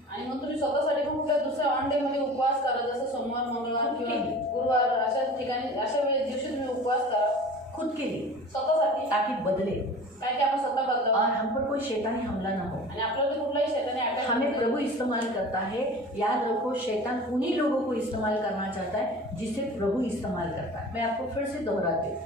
आणि मग तुम्ही स्वतःसाठी पण कुठल्या दुसऱ्या ऑन डे मध्ये उपवास करा, जसं सोमवार, मंगळवार किंवा गुरुवार अशा ठिकाणी अशा वेळेस दिवशी तुम्ही उपवास करा खुद के लिए, स्वतःसाठी, ताकि बदले काय की आपण स्वतः बदलावं और हम पर कोई शैतानी हमला ना हो. आणि आपल्याला कुठलाही शैतानी अटॅक हमें प्रभु इस्तेमाल करता है. याद रखो, शैतान उन्हीं लोगों को इस्तेमाल करना चाहता है जिसे प्रभु इस्तेमाल करता है. मैं आपको फिर से दोहराती हूँ,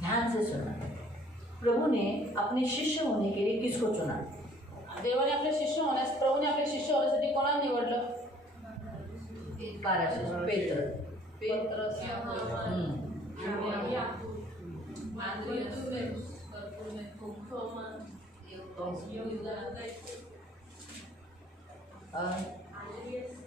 ध्यान से सुनना. प्रभु ने अपने शिष्य होने के लिए किसको चुना? देवाने आपले शिष्य होण्यास, प्रभूने आपले शिष्य होण्यासाठी कोणाला निवडलं? 12 शिष्य. पेत्र. पेत्रस,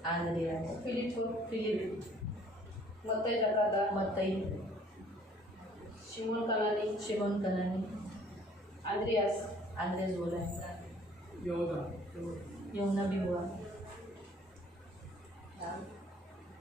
आंद्रियास, फिलिप, मत्तई जकादा, मत्तई, शिमोन कनानी, शिमोन कनानी, आंद्रियास, आंद्रेस बोला है, यमुना भी हुआ.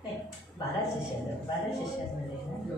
नहीं, 12 शिष्यांमध्ये है ना.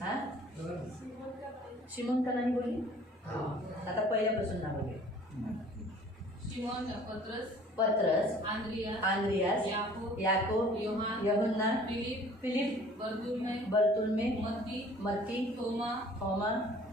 हाँ, शिमोन कनानी बोली. आता पहिल्यापासून नाव बोली. शिमोन, पत्रस, आंद्रियास, याकोब, यूहन्ना, फिलिप, बरतुल्मे, मत्ती, थोमा,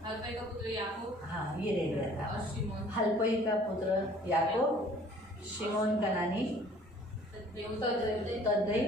हल्फई का पुत्र याकूब, हाँ ये रह गया था. और शिमोन, हल्फई का पुत्र याकोब, शिमोन कनानी, तद्दै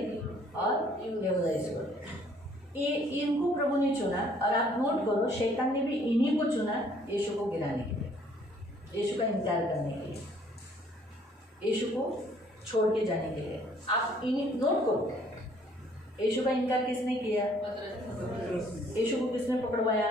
और यहूदा इस्करियोती. ये इनको प्रभु ने चुना. और आप नोट करो, शैतान ने भी इन्हीं को चुना यीशु को गिराने के लिए, यीशु का इनकार करने के लिए, यीशु को छोड़ के जाने के लिए. आप इन्हीं नोट करो, यीशु का इनकार किसने किया? यीशु को किसने पकड़वाया?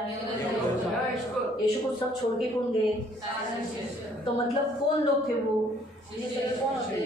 यीशु को सब छोड़ के कौन गए? तो मतलब कौन लोग थे वो? कौन होते?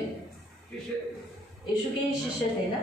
यीशु के शिष्य थे ना.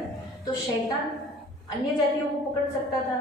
तो शैतान अन्य जातियों को पकड़ सकता था,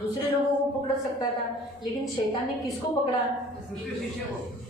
दूसरे लोगों को पकड़ सकता था, लेकिन शैतान ने किसको पकड़ा?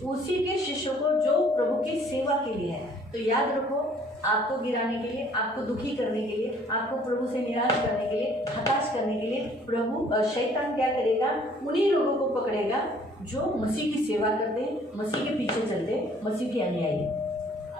उसी के शिष्यों को जो प्रभु की सेवा के लिए है. तो याद रखो, आपको गिराने के लिए, आपको दुखी करने के लिए, आपको प्रभु से निराश करने के लिए, हताश करने के लिए प्रभु शैतान क्या करेगा? उन्हीं लोगों को पकड़ेगा जो मसीह की सेवा करते, मसीह के पीछे चलते, मसीह के अनुयायी.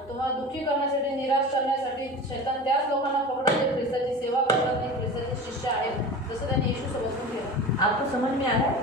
तुम्हाला दुःखी करण्यासाठी, निराश करण्यासाठी शैतान त्याच लोकांना पकडत जे ख्रिस्ताची सेवा करतात, ते ख्रिस्ताचे शिष्य आहेत, जसं त्यांनी येशू सोबत केलं. आपको समझ में आ रहा है?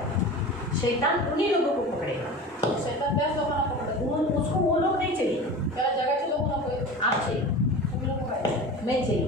शैतान उन्हीं लोगों को पकड़ेगा. शैतान त्याच लोकांना पकडत. उसको वो लोग नहीं चाहिए, त्याला जगाचे लोक नको आहेत. आप चाहिए, तुम्ही लोक पाहिजे, मैं चाहिए,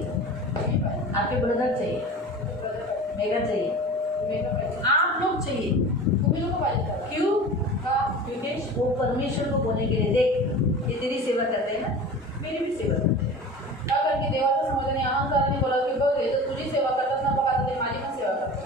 तुम्ही पाहिजे, आपके ब्रदर चाहिए, मेगा चाहिए, वेगळं पाहिजे. आप लोग चाहिए। तुम्ही लोक पाहिजे त्याला. क्यों? का? क्योंकि वो परमेश्वर को बोलने के लिए, देख ये तेरी सेवा करते हैं ना, मेरी भी सेवा करते हैं। का कारण की देवाच्या समोर अहंकाराने बोला की बघ हे तर तुझी सेवा करतात ना, बघ आता ते माझी पण सेवा करतात.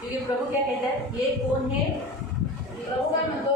क्योंकि प्रभु क्या कहता है, ये कौन है? प्रभू काय म्हणतो,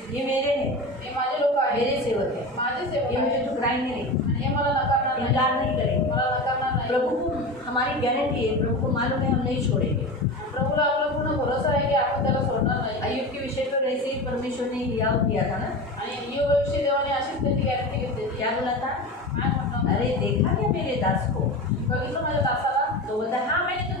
ये मेरे हैं, हे माझे लोक आहेत, मेरे सेवक है, माझे सेवक ये मुझे आहेत. ठुकराएंगे नहीं, आणि हे मला नकारणार नाही, इनकार नहीं करेंगे। मला नकारणार नाही. प्रभु को हमारी गारंटी है, प्रभु को मालूम है हम नहीं छोड़ेंगे। प्रभूला आपला पूर्ण भरोसा आहे की आपण त्याला सोडणार नाही. अय्यूब के विषय पर ऐसे ही परमेश्वर ने याद किया था ना, आणि योगविषयी देवाने अशीच त्याची गॅरंटी घेतली. क्या बोला था? काय म्हणतो, अरे देखा क्या मेरे दास को? बघितलं माझ्या दासाला. तो बोलता हाँ मैंने तो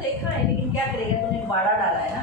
देखा है, लेकिन क्या करेगा, तूने बाड़ा डाला है ना।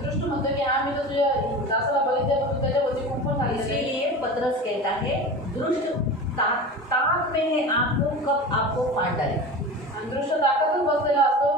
दृष्ट म्हणतो की हा मी तर तुझ्या दासाला बघितलं, पण तू त्याच्यावरती कुंपण घातलेलं आहे. इसीलिए पतरस कहता है, दुष्ट ताक में है आपको, कब आपको फाड़ डाले। आणि दृष्ट ताकातच बसलेला असतो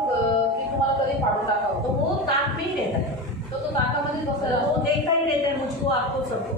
की तुम्हाला कधी फाडून टाकावं. तो वो ताक में ही रहता है, तो ताकामध्येच बसलेला वो असतो. देखता ही रहता है मुझको, आपको, सबको।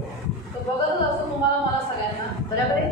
तो बघतच असतो तुम्हाला, मला सगळ्यांना. बराबर है।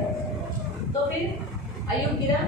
तो फिर अय्यूब गिरा,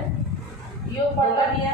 योग धोखा पडला, दिया,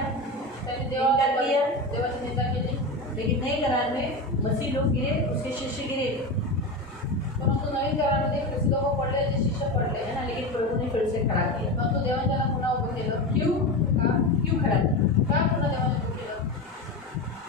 त्यांनी निंदा किया। देवाची निंदा केली. लेकिन नए करार में मसीह लोग गिरे, उसके शिष्य गिरे, परंतु नवीन करारामध्ये ख्रिस्त लोक पडले, जे शिष्य पडले है ना, लेकिन प्रभु ने फिर से खड़ा किया। परंतु देवाने त्यांना पुन्हा उभं केलं. क्यों? का? क्यों खड़ा किया? का पुन्हा देवाने उभं केलं?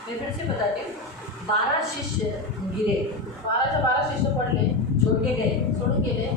मैं फिर से बताती हूँ, 12 शिष्य गिरे, 12च्या 12 शिष्य पडले, छोड़ के गए, सोडून गेले.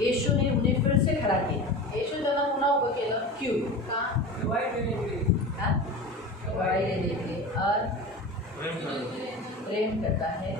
यीशु ने उन्हें फिर से खड़ा किया। येशू त्यांना पुन्हा उभं केलं. क्यों? का? वाईट देणे के लिए हाँ? बड़ाई देने के लिए और प्रेम करणे. प्रेम करता है,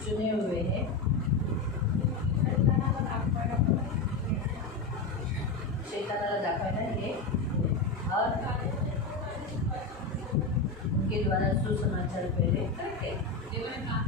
चुने हुए हैं, शैतानाला दाखवायला हे, और उनके द्वारा सुसमाचार पहले करते। हाँ?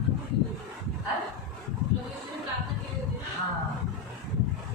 हाँ,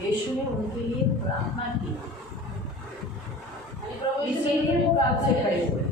यीशु ने उनके लिए प्रार्थना की, आणि प्रभू इसीलिए वो प्रार्थना से खड़े हुए।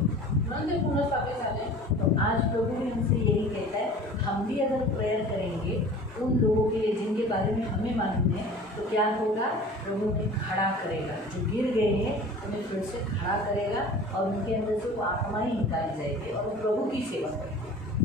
म्हणून ते पुन्हा स्थापित झाले. तो आज प्रभु भी हमसे यही कहता है, हम भी अगर प्रेयर करेंगे उन लोगों के लिए जिनके बारे में हमें मालूम है, तो क्या होगा, प्रभु उन्हें खड़ा करेगा। जो गिर गए हैं उन्हें फिर से खड़ा करेगा, और उनके अंदर से वो आत्माएं निकाली जाएगी और वो प्रभु की सेवा करेंगे।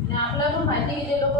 आणि आपल्याला पण माहिती की जे लोक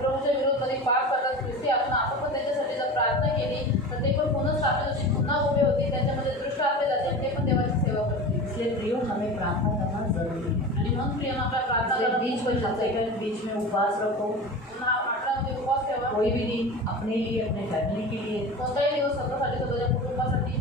प्रभूच्या विरोधामध्ये पाप करतात, ख्रिस्ती आपण पण त्याच्यासाठी जर प्रार्थना केली तर ते पण पुन्हा स्थापित होतील, पुन्हा उभे होतील, त्यांच्यामध्ये दृष्ट आपले जाते आणि ते पण देवाची सेवा करतील. इसलिए प्रियो हमें प्रार्थना करना जरूरी है। आणि म्हणून प्रिय आपल्या प्रार्थना इसलिए करणं बीच खूप में गरजेचं आहे. बीच में उपवास रखो, पुन्हा आठवड्यामध्ये उपवास ठेवा. कोई भी दिन अपने लिए, अपने फैमिली के लिए, कोणताही दिवस स्वतःसाठी, स्वतःच्या कुटुंबासाठी,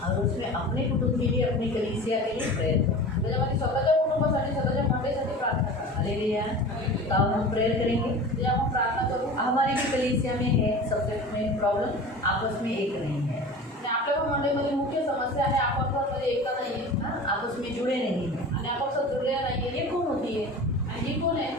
और उसमें अपने कुटुंब के लिए, अपनी कलीसिया के लिए प्रेयर करो। त्याच्यामध्ये स्वतःच्या कुटुंबासाठी, स्वतःच्या मंडळीसाठी प्रार्थना करा. हालेलुया। तो अब हम प्रेयर करेंगे। ते आपण प्रार्थना करू. हमारी भी कलीसिया में है सबसे मेन प्रॉब्लम, आपस में एक नहीं है। आणि आपल्या पण मंडळीमध्ये मुख्य समस्या आहे, आपापसामध्ये एकता नाही आहे हाँ, आपस में जुड़े नहीं हैं। आणि आपापसात जुळलेला नाही आहे. ये कौन होती है? आणि ही कोण आहे?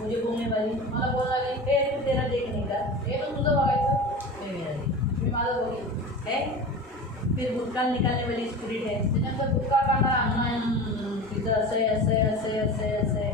मुझे बोलने वाली, मला बोलणारी. हे तू तेरा देखने का, हे तर तुझं बघायचं, मैं मेरा देख मी माझं बघीन. है। फिर भूतकाल निकालने वाली स्पिरिट है, त्याच्यानंतर भूतकाळ काढणारा आत्मा आहे. तिथं असं आहे, असं आहे, असं आहे, असं आहे, असं आहे।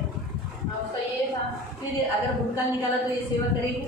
हा उसका ये था. फिर अगर भूतकाल निकाला तो ये सेवा करेगी।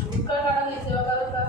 भूतकाळ काढायला ही सेवा करत का?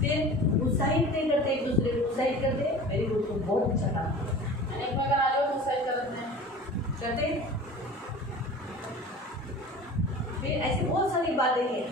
फिर उत्साहित नहीं करते, एक दूसरे को उत्साहित करते, वेरी गुड, तो बहुत अच्छा काम करते। आणि एकमेकांना आल्यावर उत्साहित करत नाही. करते। फिर ऐसी बहुत सारी बातें हैं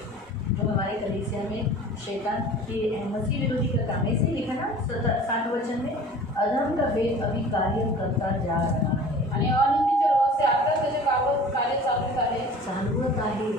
जो हमारे कलीसिया में शैतान की मसीह विरोधी का काम, ऐसे ही लिखा ना 60 वचन में, अधर्म का भेद अभी कार्य करता जा रहा है। आणि अनितीचे रहस्य आता त्याचे कार्य चालूच आहे. चालूच आहे।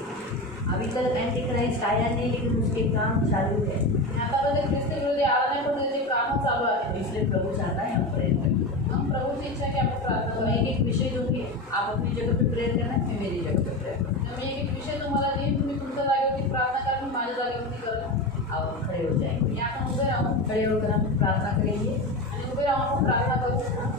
अभी तक एंटी क्राइस्ट आया नहीं, लेकिन उसके काम चालू है। आणि आता पण ते ख्रिस्ती विरोधी आला नाही, पण त्याचे कामं चालू आहे. इसलिए प्रभु चाहता है हम प्रेयर करें। मग प्रभूची इच्छा आहे की आपण प्रार्थना तो मैं करू. एक विषय दूंगी, आप अपनी जगह पे प्रेयर करना, मैं मेरी जगह पे प्रेयर करूँ। तर मी एक विषय तुम्हाला देईन, तुम्ही तुमच्या जागेवरती प्रार्थना करा, मी माझ्या जागेवरती करा. आप खड़े हो जाएंगे, आणि आपण उभे राहू खड़े होकर हम प्रार्थना करेंगे आणि उभे राहून आपण प्रार्थना करू.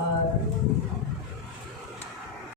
और